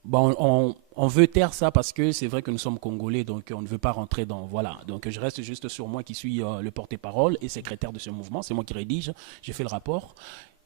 Bon, on veut taire ça parce que c'est vrai que nous sommes Congolais, donc on ne veut pas rentrer dans... Voilà. Donc, je reste juste sur moi qui suis le porte-parole et secrétaire de ce mouvement. C'est moi qui rédige. J'ai fait le rapport.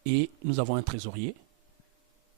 Et nous avons un trésorier,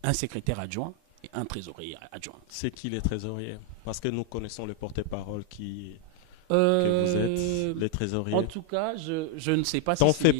un secrétaire adjoint et un trésorier adjoint. C'est qui les trésoriers? Parce que nous connaissons le porte-parole que vous êtes, les trésoriers. En tout cas, je ne sais pas si t'en fais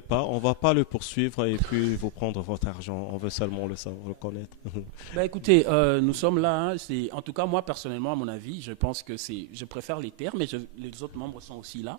pas. On ne va pas le poursuivre et puis vous prendre votre argent. On veut seulement le savoir, le connaître. Bah, écoutez, nous sommes là. Hein, en tout cas, moi, personnellement, à mon avis, je pense que je préfère les taire, mais les autres membres sont aussi là.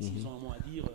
S'ils ont un mot à dire...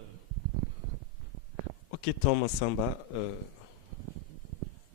Ok, Tom Samba,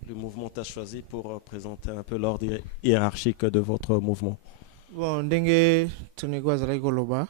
le mouvement t'a choisi pour présenter un peu l'ordre hiérarchique de votre mouvement. Bon, ndenge tuneko azalaki koloba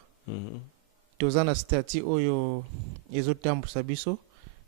toza na stati oyo ezotambusa biso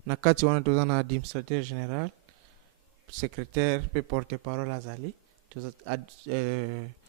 na kati wana toza na administrateur général, secrétaire pe porte-parole azali.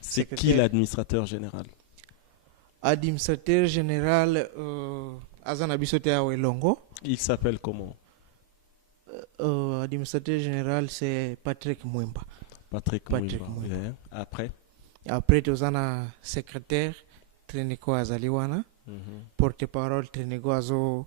C'est qui l'administrateur général? Administrateur général azana biso te awa elongo. Il s'appelle comment? Administrateur général c'est Patrick Mwemba. Patrick Mwemba. Yeah. Après toza na secrétaire Triniko azali wana. Porte-parole Triniko azo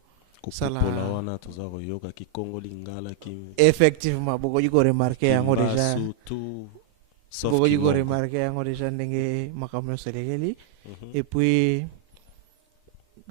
sala wana toza royoka ki Congo lingala ki. Effectivement, beaucoup ko remarquer yango déjà. Beaucoup ko remarquer yango déjà ndenge makambo selekeli. Et puis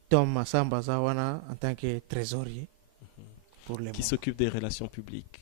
Tom Masamba Zawana en tant que trésorier pour les qui s'occupe des relations publiques.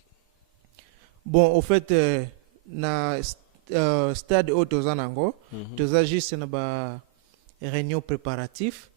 Bon, au fait, na stade où toza nango, toza juste na ba réunion préparatif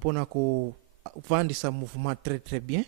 pour na ko vendre ce mouvement très très bien.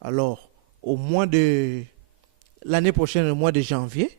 Alors, au mois de l'année prochaine, le mois de janvier,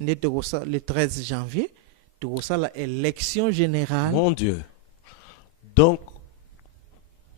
le 13 janvier, toza la élection générale. Mon Dieu. Donc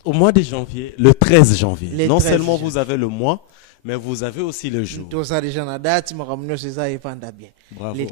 au mois de janvier, le 13 janvier, non seulement vous avez le mois, mais vous avez aussi le jour. Le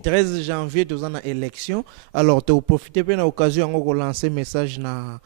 13 janvier, tu as une élection. Alors, tu as profité de l'occasion de lancer un message à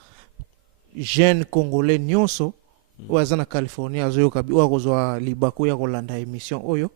jeunes Congolais nyonso ou en Californie, ou à Libako, ou à émission.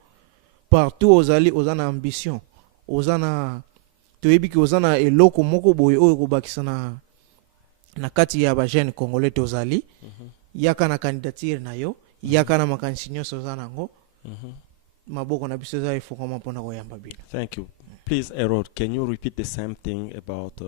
Partout, aux alliés, aux ambition. Aux ana, tu es aux ana eloko moko boy ou bakisana. Na kati ya ba jeune Congolais tozali yaka na candidature na yo yaka na makanisi nyonso za nango maboko na biso za ifo koma mpona koyamba bino. Thank you. Please, Erod, can you repeat the same thing about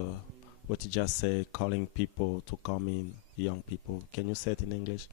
what you just said, calling people to come in, young people? Can you say it in English?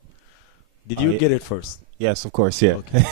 Did you get it first? Yes, of course, yeah. Okay.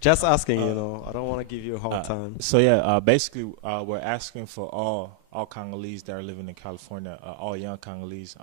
Just asking, I don't want to give you a hard time. So yeah, basically, we're asking for all Congolese that are living in California, all young Congolese.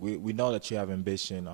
We know that you have ambition.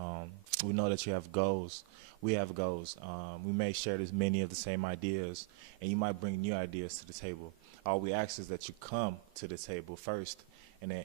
We know that you have goals. We have goals. We may share many of the same ideas, and you might bring new ideas to the table. All we ask is that you come to the table first, and then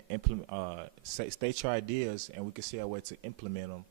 state your ideas, and we can see our way to implement them.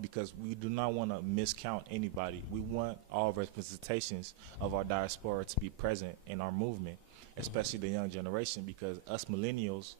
Because we do not want to miscount anybody. We want all representations of our diaspora to be present in our movement, especially the young generation, because us millennials,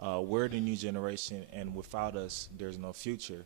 we're the new generation, and without us, there's no future.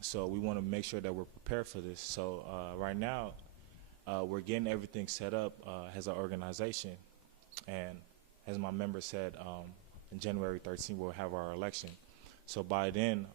So we want to make sure that we're prepared for this. So right now, we're getting everything set up as an organization. And as my member said, in January 13th, we'll have our election. So by then,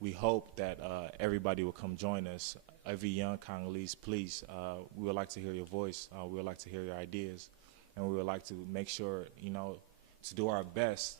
we hope that everybody will come join us. Every young Congolese, please, we would like to hear your voice. We would like to hear your ideas. And we would like to make sure, to do our best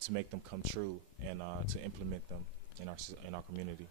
to make them come true and to implement them in our community.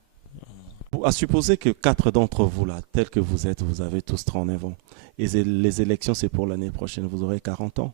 À supposer que 4 d'entre vous, là, tels que vous êtes, vous avez tous 39 ans, et les élections, c'est pour l'année prochaine, vous aurez 40 ans.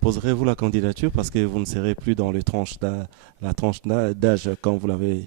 Poserez-vous la candidature parce que vous ne serez plus dans la tranche d'âge, comme vous l'avez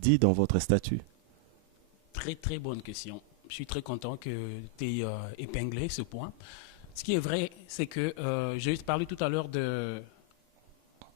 dit dans votre statut? Très très bonne question. Je suis très content que tu aies épinglé ce point. Ce qui est vrai, c'est que j'ai parlé tout à l'heure de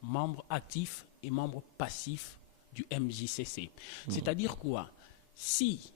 membres actifs et membres passifs du MJCC. C'est-à-dire quoi? Si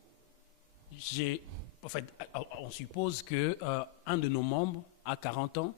on suppose que un de nos membres a 40 ans,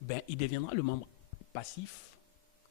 ben, il deviendra le membre passif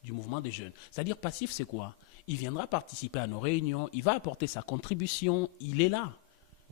du mouvement des jeunes. C'est-à-dire passif, c'est quoi? Il viendra participer à nos réunions, il va apporter sa contribution, il est là.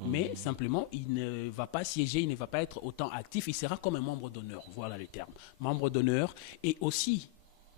Mais simplement, il ne va pas siéger, il ne va pas être autant actif, il sera comme un membre d'honneur, voilà le terme. Membre d'honneur, et aussi,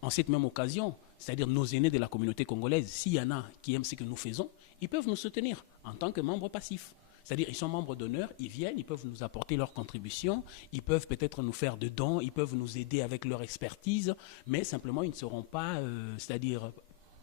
en cette même occasion, c'est-à-dire nos aînés de la communauté congolaise, s'il y en a qui aiment ce que nous faisons, ils peuvent nous soutenir en tant que membres passifs. C'est-à-dire ils sont membres d'honneur, ils viennent, ils peuvent nous apporter leur contribution, ils peuvent peut-être nous faire de dons, ils peuvent nous aider avec leur expertise, mais simplement ils ne seront pas, c'est-à-dire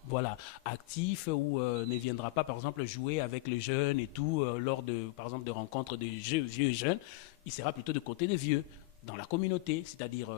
voilà, actifs ou ne viendra pas par exemple jouer avec les jeunes et tout lors de, par exemple, de rencontres de vieux et jeunes. Il sera plutôt de côté des vieux dans la communauté, c'est-à-dire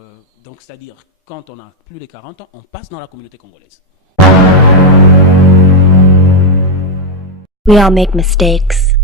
quand on a plus de 40 ans, on passe dans la communauté congolaise. We all make mistakes.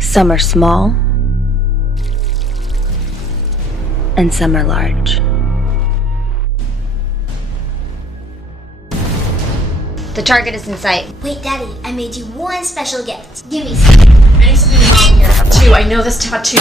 Some are small, and some are large. The target is in sight. Wait, Daddy, I made you one special gift. Give me some. I need something wrong here. Tattoo, I know this tattoo.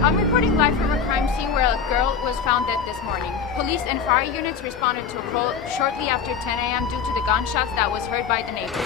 I'm reporting live from a crime scene where a girl was found dead this morning. Police and fire units responded to a call shortly after 10 a.m. due to the gunshots that was heard by the neighbors.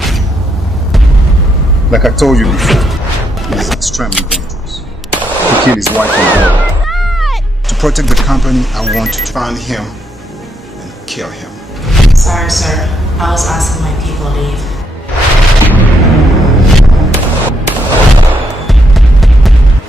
Like I told you before, he is extremely dangerous. He killed his wife and daughter. To protect the company, I want to find him and kill him. Sorry, sir. I was asking my people to leave.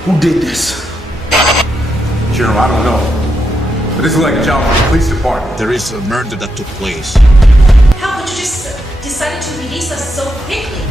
Who did this? General, I don't know. But this is like a job for the police department. There is a murder that took place. How could you just decide to release us so quickly?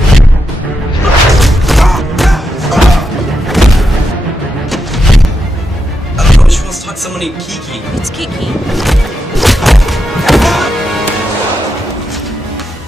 She wants to talk to someone named Kiki. It's Kiki.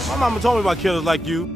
My mama told me about killers like you.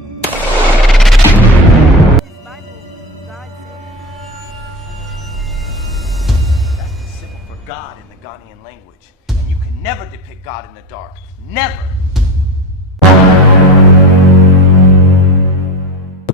That's the symbol for God in the Ghanaian language. And you can never depict God in the dark. Never!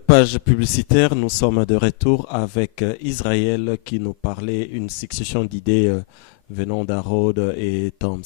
Page publicitaire, nous sommes de retour avec Israël qui nous parlait une succession d'idées venant d'Harod et Toms.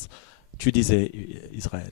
Tu disais, Israël.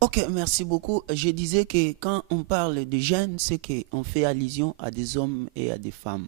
Ok, merci beaucoup. Je disais que quand on parle de jeunes, c'est qu'on fait allusion à des hommes et à des femmes.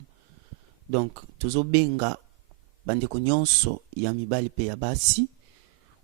Donc, tozo benga bandeko nyonso ya mibali pe ya basi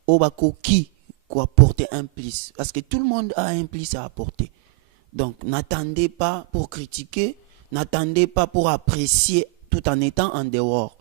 obakoki ko apporter un plus parce que tout le monde a un plus à apporter. Donc, n'attendez pas pour critiquer, n'attendez pas pour apprécier tout en étant en dehors.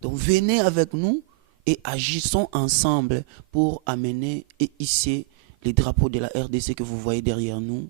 Donc, venez avec nous et agissons ensemble pour amener et hisser les drapeaux de la RDC que vous voyez derrière nous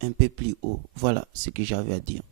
un peu plus haut. Voilà ce que j'avais à dire.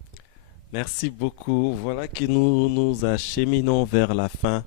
Merci beaucoup. Voilà que nous acheminons vers la fin.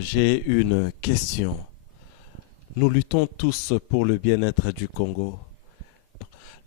J'ai une question. Nous luttons tous pour le bien-être du Congo.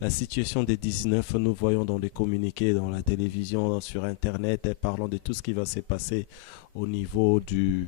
La situation des 19, nous voyons dans les communiqués, dans la télévision, sur Internet, et parlant de tout ce qui va se passer au niveau de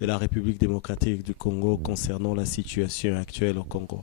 la République démocratique du Congo concernant la situation actuelle au Congo.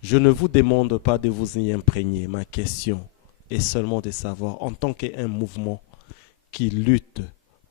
Je ne vous demande pas de vous y imprégner. Ma question est seulement de savoir, en tant qu'un mouvement qui lutte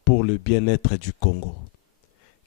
pour le bien-être du Congo,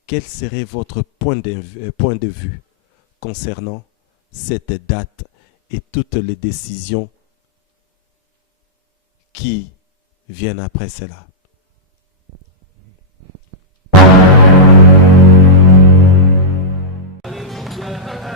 quel serait votre point de vue concernant cette date et toutes les décisions qui viennent après cela?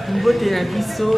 Mbote na biso,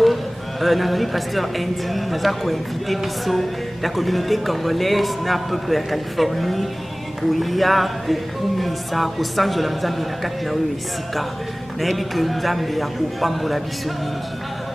nazali pasteur Andy, naza ko-invité biso la communauté congolaise na peuple ya Californie koya kokumisa kosanzola nzambe na kati na oyo esika nayebi ke nzambe akopambola biso mingi.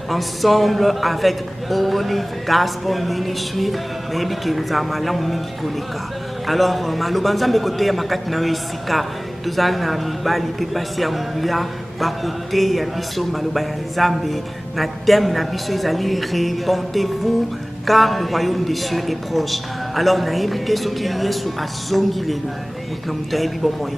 Ensemble avec Olive Gospel Ministry, nayebi ke ozala malamu mingi koleka. Alors maloba nzambe koteya makati na oyo esika toza na mibali mpe pasi ya nguya bakoteya biso maloba ya nzambe na thème na biso ezali répentez-vous car le royaume des cieux est proche. Alors nayebi te soki yesu azongi lelo moto na moto ayebi bomoi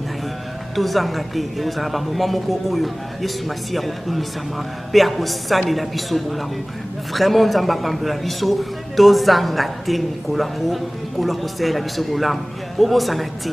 na ye tozanga te ekozala bamoment moko oyo yesu masiya akokumisama mpe akosalela biso bolamu. Vraiment nzambe apambola biso tozanga te mokolo yango mokolo akosalela biso bolamu bobosana te.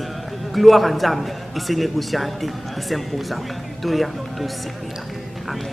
Gloire à Nzambe et c'est négocié et c'est imposant. Toya, tosepela. Amen.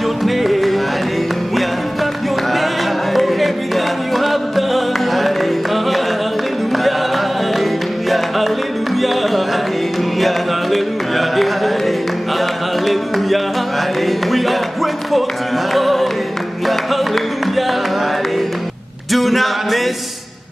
Your name, hallelujah. Your name for everything you have done. Hallelujah, hallelujah, hallelujah, hallelujah, hallelujah. We are grateful to you, Lord. Hallelujah. Do not miss,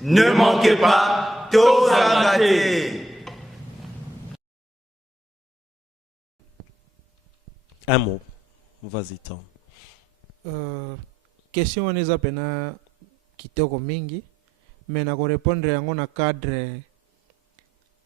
ne manquez pas, Tozangate. Un mot. Vas-y, Tom. Question wanaweza pena kitoko mingi mais na répondre yango na cadre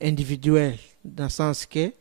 individuel dans le sens que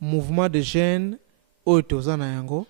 mouvement de jeunes oyo toza na yango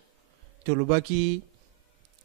tolobaki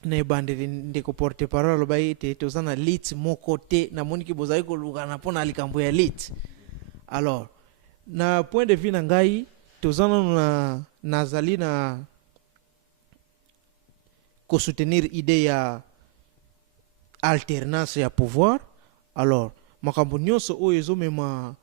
na ebandeli ndeko porte parole alobaki ete toza na lit moko te namoni ki bozali kolukana mpo na likambo ya lit. Alors na point de vue na ngai toza nano nazali na soutenir idée ya alternance ya pouvoir. Alors makambo nyonso oyo ezomema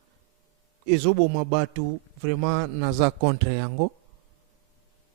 ezoboma batu vraiment naza contre yango.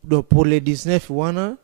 Donc pour les 19 wana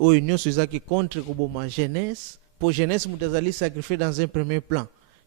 oyo nyonso ezaki contre koboma jeunesse pour jeunesse mutu azali sacrifié dans un premier plan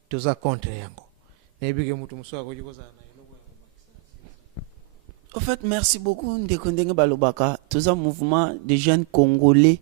toza contre yango. Nayebike mutu mosusu akoki kozala na eloko. En fait, merci beaucoup Ndekondenge Balobaka. Tous un mouvement de jeunes Congolais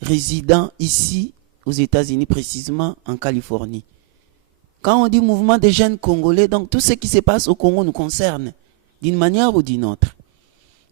résidant ici aux États-Unis, précisément en Californie. Quand on dit mouvement de jeunes Congolais, donc tout ce qui se passe au Congo nous concerne d'une manière ou d'une autre.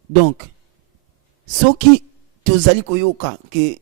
Donc, ce qui tozali koyoka que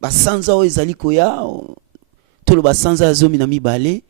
basanza o ezali koya to lo basanza zomi na mibale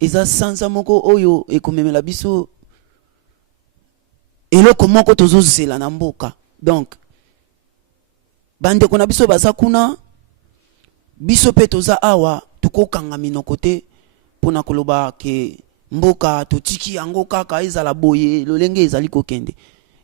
eza sanza moko oyo ekomemela biso eloko moko tozozela na mboka. Donc bande kona biso baza kuna biso pe toza awa tukokanga minoko te pona koloba ke mboka totiki yango kaka ezala boye lolenge ezali kokende.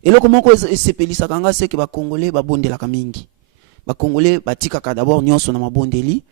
Eloko moko esepelisa kanga seke ba Congolais ba bondelaka mingi. Ba Congolais batikaka d'abord nyonso na mabondeli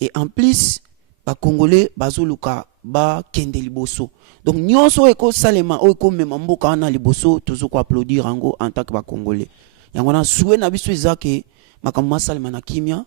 et en plus ba Congolais bazoluka ba kende liboso. Donc nyonso eko salema o eko mema mboka na liboso tozoko applaudir ango en tant que ba Congolais. Yango na souwe na biso ezake makamwa salema na kimia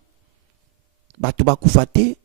batu bakufa te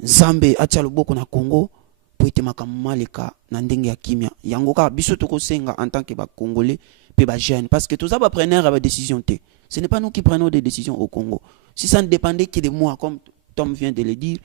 Nzambe atia loboko na Congo po ete makamwa leka na ndenge ya kimia. Yango ka biso tokosenga en tant que ba Congolais pe ba jeunes parce que tous ça ba preneur ba décision te. Ce n'est pas nous qui prenons des décisions au Congo. Si ça ne dépendait que de moi comme Tom vient de le dire,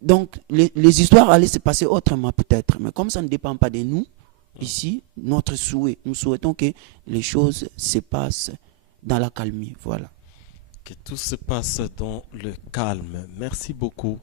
donc les histoires allaient se passer autrement peut-être, mais comme ça ne dépend pas de nous ici, notre souhait, nous souhaitons que les choses se passent dans la calmie, voilà. Que tout se passe dans le calme. Merci beaucoup.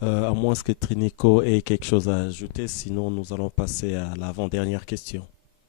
À moins que Trinico ait quelque chose à ajouter, sinon nous allons passer à l'avant-dernière question.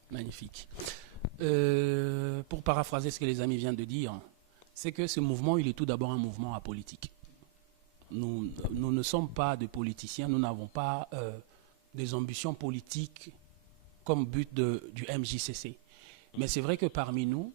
Magnifique. Pour paraphraser ce que les amis viennent de dire, c'est que ce mouvement, il est tout d'abord un mouvement apolitique. Nous ne sommes pas des politiciens, nous n'avons pas des ambitions politiques comme but du MJCC. Mais c'est vrai que parmi nous,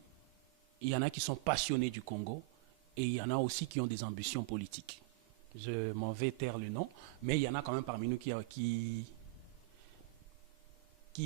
il y en a qui sont passionnés du Congo et il y en a aussi qui ont des ambitions politiques. Je m'en vais taire le nom, mais il y en a quand même parmi nous qui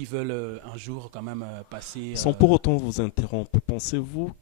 veulent un jour quand même passer... Sans pour autant vous interrompre, pensez-vous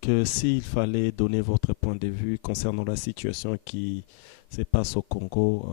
que s'il fallait donner votre point de vue concernant la situation qui se passe au Congo,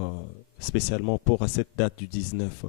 spécialement pour cette date du 19,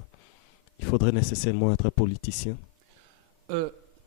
il faudrait nécessairement être politicien?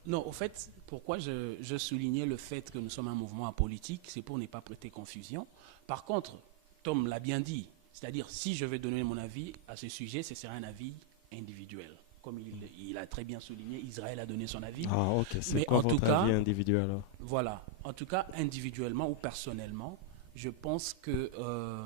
Non, au fait, pourquoi je soulignais le fait que nous sommes un mouvement apolitique, c'est pour ne pas prêter confusion. Par contre, Tom l'a bien dit, c'est-à-dire si je vais donner mon avis à ce sujet, ce sera un avis individuel. Comme il a très bien souligné, Israël a donné son avis. Ah ok, c'est mais quoi en votre tout cas, avis individuel alors? Voilà, en tout cas individuellement ou personnellement, je pense que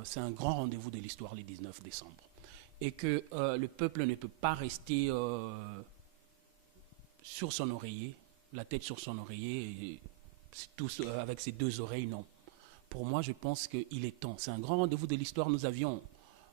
c'est un grand rendez-vous de l'histoire le 19 décembre. et que le peuple ne peut pas rester sur son oreiller, la tête sur son oreiller, et tout, avec ses deux oreilles, non. Pour moi, je pense qu'il est temps. C'est un grand rendez-vous de l'histoire. Nous avions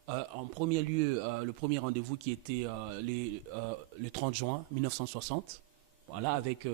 en premier lieu le premier rendez-vous qui était le 30 juin 1960, voilà, avec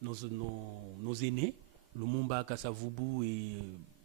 nos aînés, Lumumba, Kasavubu et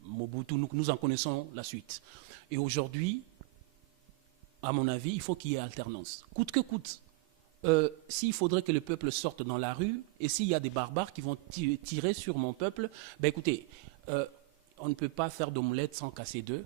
Mobutu. Nous en connaissons la suite. Et aujourd'hui, à mon avis, il faut qu'il y ait alternance. Coûte que coûte. S'il faudrait que le peuple sorte dans la rue, et s'il y a des barbares qui vont tirer sur mon peuple, ben écoutez, on ne peut pas faire d'omelette sans casser d'œufs.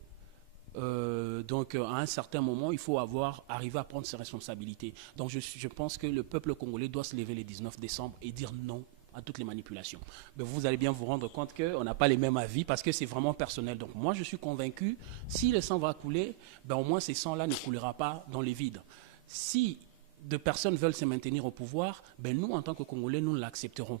Donc, à un certain moment, il faut arriver à prendre ses responsabilités. Donc, je pense que le peuple congolais doit se lever le 19 décembre et dire non à toutes les manipulations. Mais vous allez bien vous rendre compte qu'on n'a pas les mêmes avis parce que c'est vraiment personnel. Donc, moi, je suis convaincu, si le sang va couler, ben, au moins, ces sangs-là ne coulera pas dans les vides. Si de personnes veulent se maintenir au pouvoir, ben nous, en tant que Congolais, nous ne l'accepterons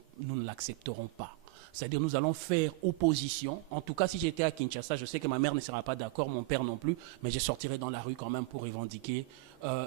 pas. C'est-à-dire nous allons faire opposition. En tout cas, si j'étais à Kinshasa, je sais que ma mère ne sera pas d'accord, mon père non plus, mais je sortirai dans la rue quand même pour revendiquer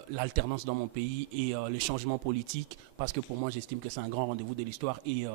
l'alternance dans mon pays et les changements politiques, parce que pour moi, j'estime que c'est un grand rendez-vous de l'histoire. Et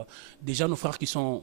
déjà, nos frères qui sont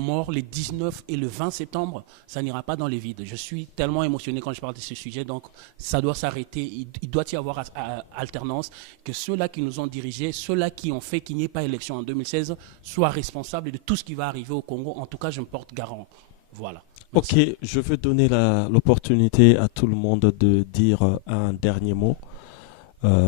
morts les 19 et le 20 septembre, ça n'ira pas dans les vides. Je suis tellement émotionné quand je parle de ce sujet, donc ça doit s'arrêter. Il doit y avoir alternance, que ceux-là qui nous ont dirigés, ceux-là qui ont fait qu'il n'y ait pas élection en 2016, soient responsables de tout ce qui va arriver au Congo. En tout cas, je me porte garant. Voilà. Merci. Ok, je veux donner l'opportunité à tout le monde de dire un dernier mot,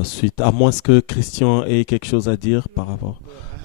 suite, à moins que Christian ait quelque chose à dire par rapport.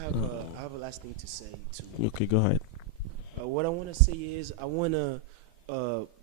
I have a last thing to say too. Okay, go ahead. What I want to say is I want to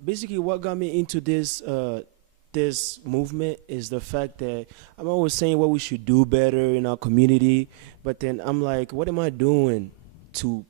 basically what got me into this movement is the fact that I'm always saying what we should do better in our community, but then I'm like, what am I doing to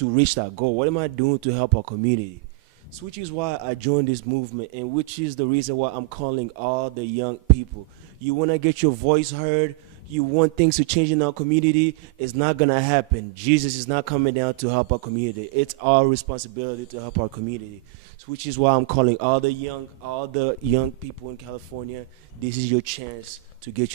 reach that goal? What am I doing to help our community? So which is why I joined this movement, and which is the reason why I'm calling all the young people. You want to get your voice heard? You want things to change in our community? It's not going to happen. Jesus is not coming down to help our community. It's our responsibility to help our community. So which is why I'm calling all the young people in California. This is your chance to get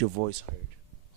your voice heard.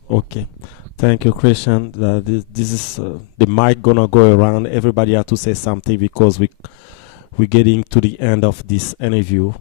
Okay, thank you, Christian. This is the mic gonna go around. Everybody has to say something because we're getting to the end of this interview.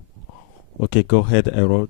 Okay, go ahead, Harold.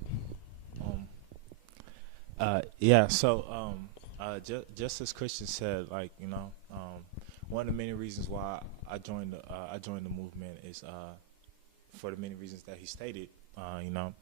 Yeah, so just as Christian said, like, you know, one of the many reasons why I joined the movement is for the many reasons that he stated. You know,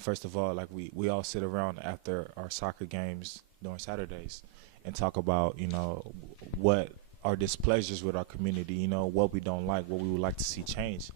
first of all, like we all sit around after our soccer games during Saturdays and talk about, you know, what our displeasures with our community, you know, what we don't like, what we would like to see change.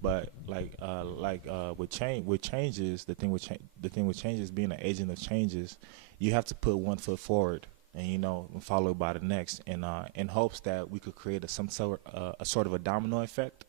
But with changes, the thing with changes, being an agent of changes, you have to put one foot forward and, you know, followed by the next, and in hopes that we could create a sort of a domino effect,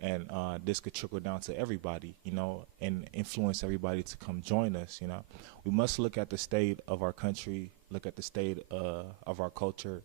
and this could trickle down to everybody, you know, and influence everybody to come join us. You know, we must look at the state of our country, look at the state of our culture,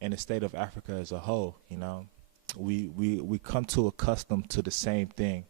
and the state of Africa as a whole. You know, we come to accustom to the same thing,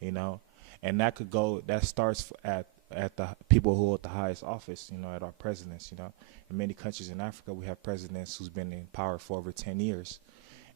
you know, and that starts at the people who hold the highest office, you know, at our presidents. You know, in many countries in Africa, we have presidents who's been in power for over 10 years,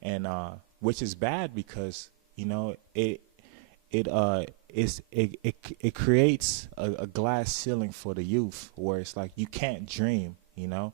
and which is bad because, you know, it creates a glass ceiling for the youth where it's like you can't dream, you know,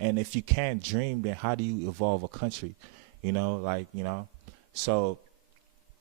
and if you can't dream, then how do you evolve a country, you know, like, you know, so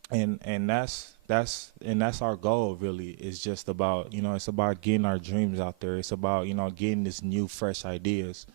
and that's our goal really. Is just about, you know, it's about getting our dreams out there. It's about, you know, getting this new fresh ideas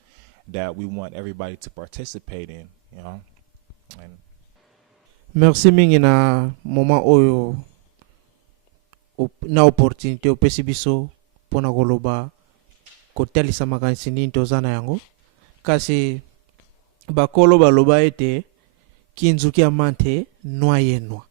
that we want everybody to participate in, you know. And merci mingi na moment oyo na opportunité opesi biso mpona koloba kotalisa makanisi nini toza na yango, kasi bakolo baloba ete kinzuki ya mante noyenwa,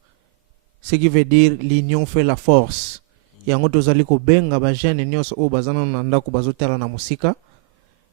ce qui veut dire l'union fait la force. Yango tozali kobenga bajene nyonso oyo baza nano na ndako bazotala na musika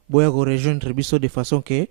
boya korejoindre biso de façon ke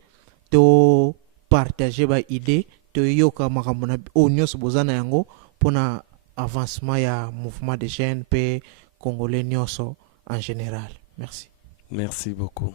to partager ba idée toyoka makambo na oyo nyonso boza na yango mpona avancement ya mouvement de jeunes mpe Congolais nyonso en général. Merci. Merci beaucoup.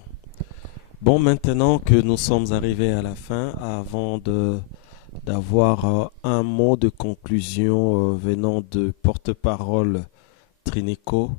Bon, maintenant que nous sommes arrivés à la fin, avant d'avoir un mot de conclusion venant de porte-parole Trinico,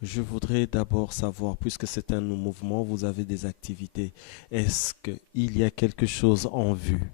je voudrais d'abord savoir, puisque c'est un mouvement, vous avez des activités, est-ce qu'il y a quelque chose en vue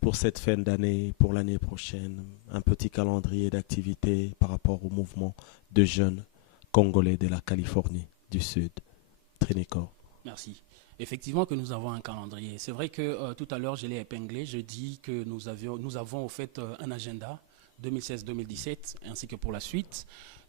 pour cette fin d'année, pour l'année prochaine, un petit calendrier d'activités par rapport au mouvement de jeunes congolais de la Californie du Sud? Trinico. Merci. Effectivement que nous avons un calendrier. C'est vrai que tout à l'heure, je l'ai épinglé. Je dis que nous avons au fait un agenda 2016-2017 ainsi que pour la suite.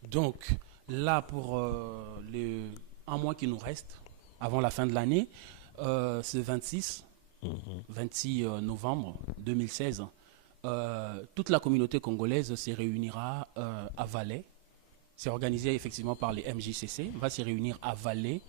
Donc là, pour un mois qui nous reste avant la fin de l'année, c'est 26 novembre 2016. Toute la communauté congolaise se réunira à Valais. C'est organisé effectivement par les MJCC. On va se réunir à Valais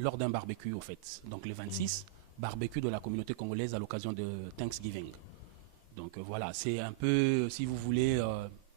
lors d'un barbecue, au fait. Donc le 26, barbecue de la communauté congolaise à l'occasion de Thanksgiving. Donc voilà, c'est un peu, si vous voulez,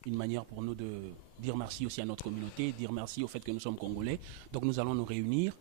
une manière pour nous de dire merci aussi à notre communauté, dire merci au fait que nous sommes congolais. Donc nous allons nous réunir.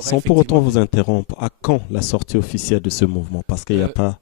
Sans pour autant vous interrompre, à quand la sortie officielle de ce mouvement? Parce qu'il n'y a pas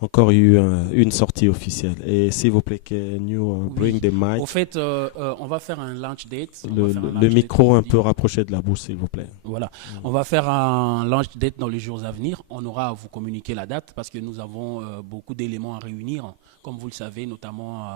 encore eu une sortie officielle. Et s'il vous plaît, can you bring the mic? Au fait, on va faire un launch date. Le micro un peu rapproché de la bouche, s'il vous plaît. Voilà. On va faire un launch date dans les jours à venir. On aura à vous communiquer la date parce que nous avons beaucoup d'éléments à réunir, comme vous le savez, notamment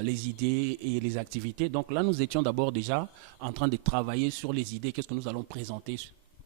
les idées et les activités. Donc là, nous étions d'abord déjà en train de travailler sur les idées. Qu'est-ce que nous allons présenter?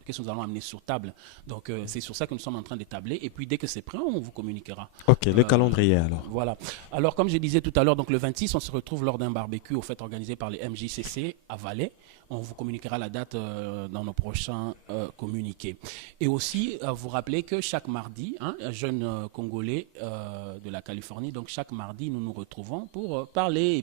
Qu'est-ce que nous allons amener sur table? Donc, c'est sur ça que nous sommes en train d'établir. Et puis, dès que c'est prêt, on vous communiquera. Ok, le calendrier alors. Voilà. Alors, comme je disais tout à l'heure, donc le 26, on se retrouve lors d'un barbecue au fait organisé par les MJCC à Valais. On vous communiquera la date dans nos prochains communiqués. Et aussi, vous rappelez que chaque mardi, un jeune Congolais de la Californie, donc chaque mardi, nous nous retrouvons pour parler et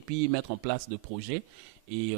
puis mettre en place des projets et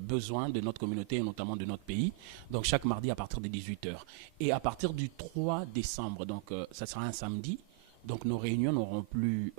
besoins de notre communauté et notamment de notre pays. Donc chaque mardi à partir de 18h. Et à partir du 3 décembre, donc ça sera un samedi, donc nos réunions n'auront plus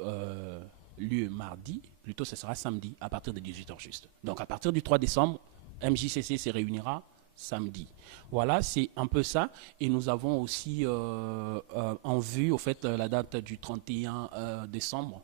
lieu mardi, plutôt ce sera samedi à partir de 18h juste. Donc à partir du 3 décembre, MJCC se réunira samedi. Voilà, c'est un peu ça. Et nous avons aussi en vue au fait la date du 31 décembre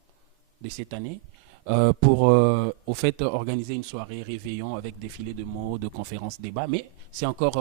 de cette année. Pour au fait organiser une soirée réveillon avec défilé de mots, de conférences, débats, mais c'est encore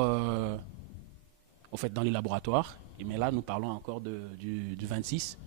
au fait dans les laboratoires. Mais là, nous parlons encore du 26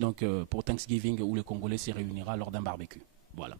donc pour Thanksgiving où le Congolais se réunira lors d'un barbecue. Voilà.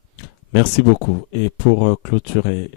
Merci beaucoup. Et pour clôturer,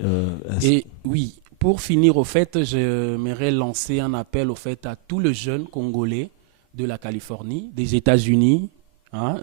et oui, pour finir au fait, j'aimerais lancer un appel au fait à tous les jeunes Congolais de la Californie, des États-Unis.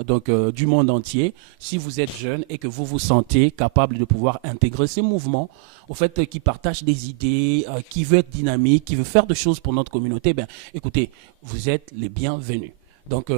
Donc du monde entier, si vous êtes jeune et que vous vous sentez capable de pouvoir intégrer ces mouvements, au fait, qui partagent des idées, qui veut être dynamique, qui veut faire des choses pour notre communauté, ben, écoutez, vous êtes les bienvenus. Donc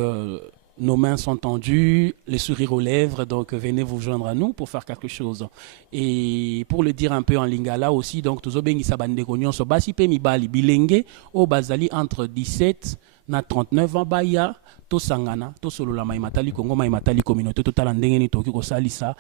nos mains sont tendues, les sourires aux lèvres, donc venez vous joindre à nous pour faire quelque chose. Et pour le dire un peu en lingala aussi, donc tozobengisa bandeko nyonso basi pe mibali bilenge o bazali entre 17 na 39 ans baya to sangana to solola maimatali Kongo maimatali communauté totala ndenge ni toki ko salisa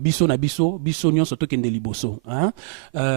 biso na biso nyonso tokende liboso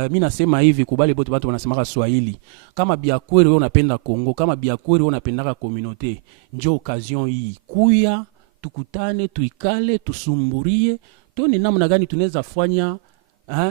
mina sema hivi kubali bote watu wanasema Swahili kama biakweli wewe unapenda Kongo kama biakweli wewe unapenda communauté njo occasion hii kuya tukutane tuikale tusumburie tuone namna gani tunaweza fanya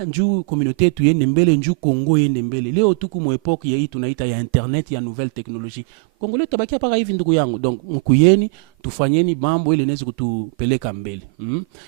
njuu communauté yetu yende mbele, njuu Kongo yende mbele. Leo tuku mu epoque ya hii tunaita ya internet ya nouvelle technologie. Kongo letu tabakia paka hivi ndugu yangu. Donc mkuyeni tufanyeni mambo ile inaweza kutupeleka mbele.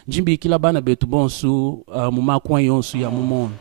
Njimbi kila bana betu bonsu muma coin yonsu ya mu monde.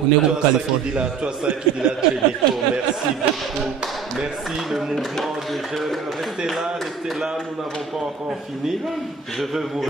Kuneko Californie. Toi ça qui dit là Trinico. Merci beaucoup. Merci le mouvement de jeunes. Restez là, nous n'avons pas encore fini. Je veux vous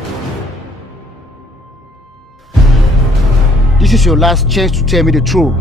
This is your last chance to tell me the truth.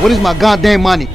What is my goddamn money?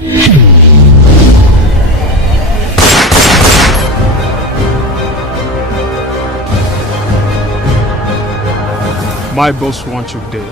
My boss wants you dead.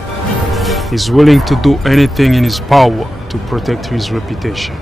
He's willing to do anything in his power to protect his reputation.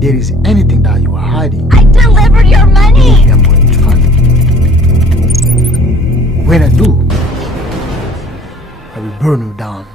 there is anything that you are hiding, I delivered your money! I'm going to find it. When I do, I will burn you down.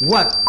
What?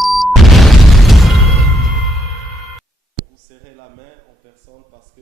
Vous serrez la main en personne parce que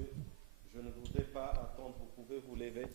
je ne voudrais pas attendre, vous pouvez vous lever.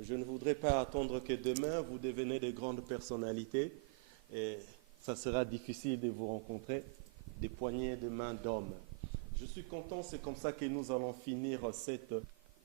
Je ne voudrais pas attendre que demain vous devenez de grandes personnalités et ça sera difficile de vous rencontrer, des poignées de main d'hommes. Je suis content, c'est comme ça que nous allons finir cette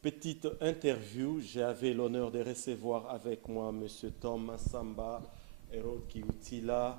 petite interview. J'avais l'honneur de recevoir avec moi M. Tom Samba, Hérode Kiutila,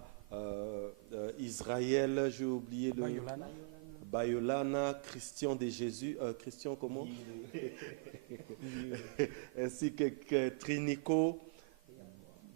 Israël, j'ai oublié le... Bayolana, Christian de Jésus, Christian comment? Ainsi que Trinico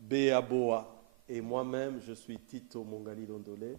Beaboa. Et moi-même, je suis Tito Mongali Londolé,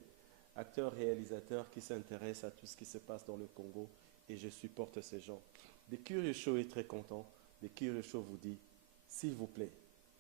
acteur-réalisateur qui s'intéresse à tout ce qui se passe dans le Congo et je supporte ces gens. The Curious Show est très content. The Curious Show vous dit, s'il vous plaît,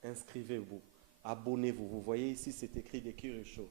inscrivez-vous, abonnez-vous. Vous voyez ici, c'est écrit The Curious Show.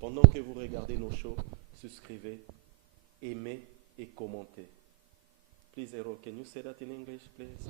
Pendant que vous regardez nos shows, souscrivez, aimez et commentez. Please, Hero, can you say that in English, please?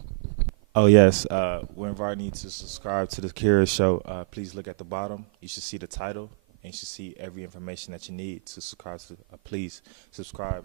Oh, yes. We're inviting you to subscribe to The Curious Show. Please look at the bottom. You should see the title, and you should see every information that you need to subscribe to. Please subscribe.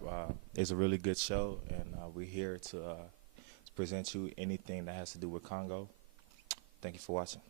It's a really good show, and we're here to present you anything that has to do with Congo. Thank you for watching.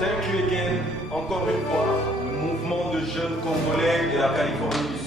Thank you again, encore une fois, le mouvement de jeunes Congolais de la Californie du Sud.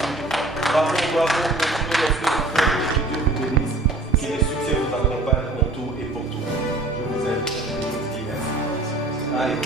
Bravo, bravo, continuez dans ce que vous faites, que Dieu vous bénisse, que les succès vous accompagnent en tout et pour tout. Je vous aime, je vous dis merci. Allez,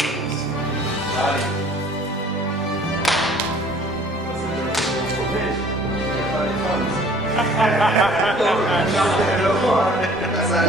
allez. Il n'y a pas les femmes aussi.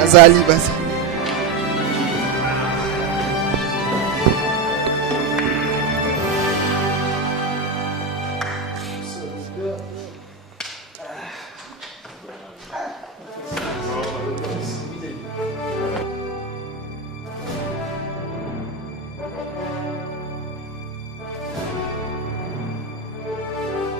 Bazali, Bazali.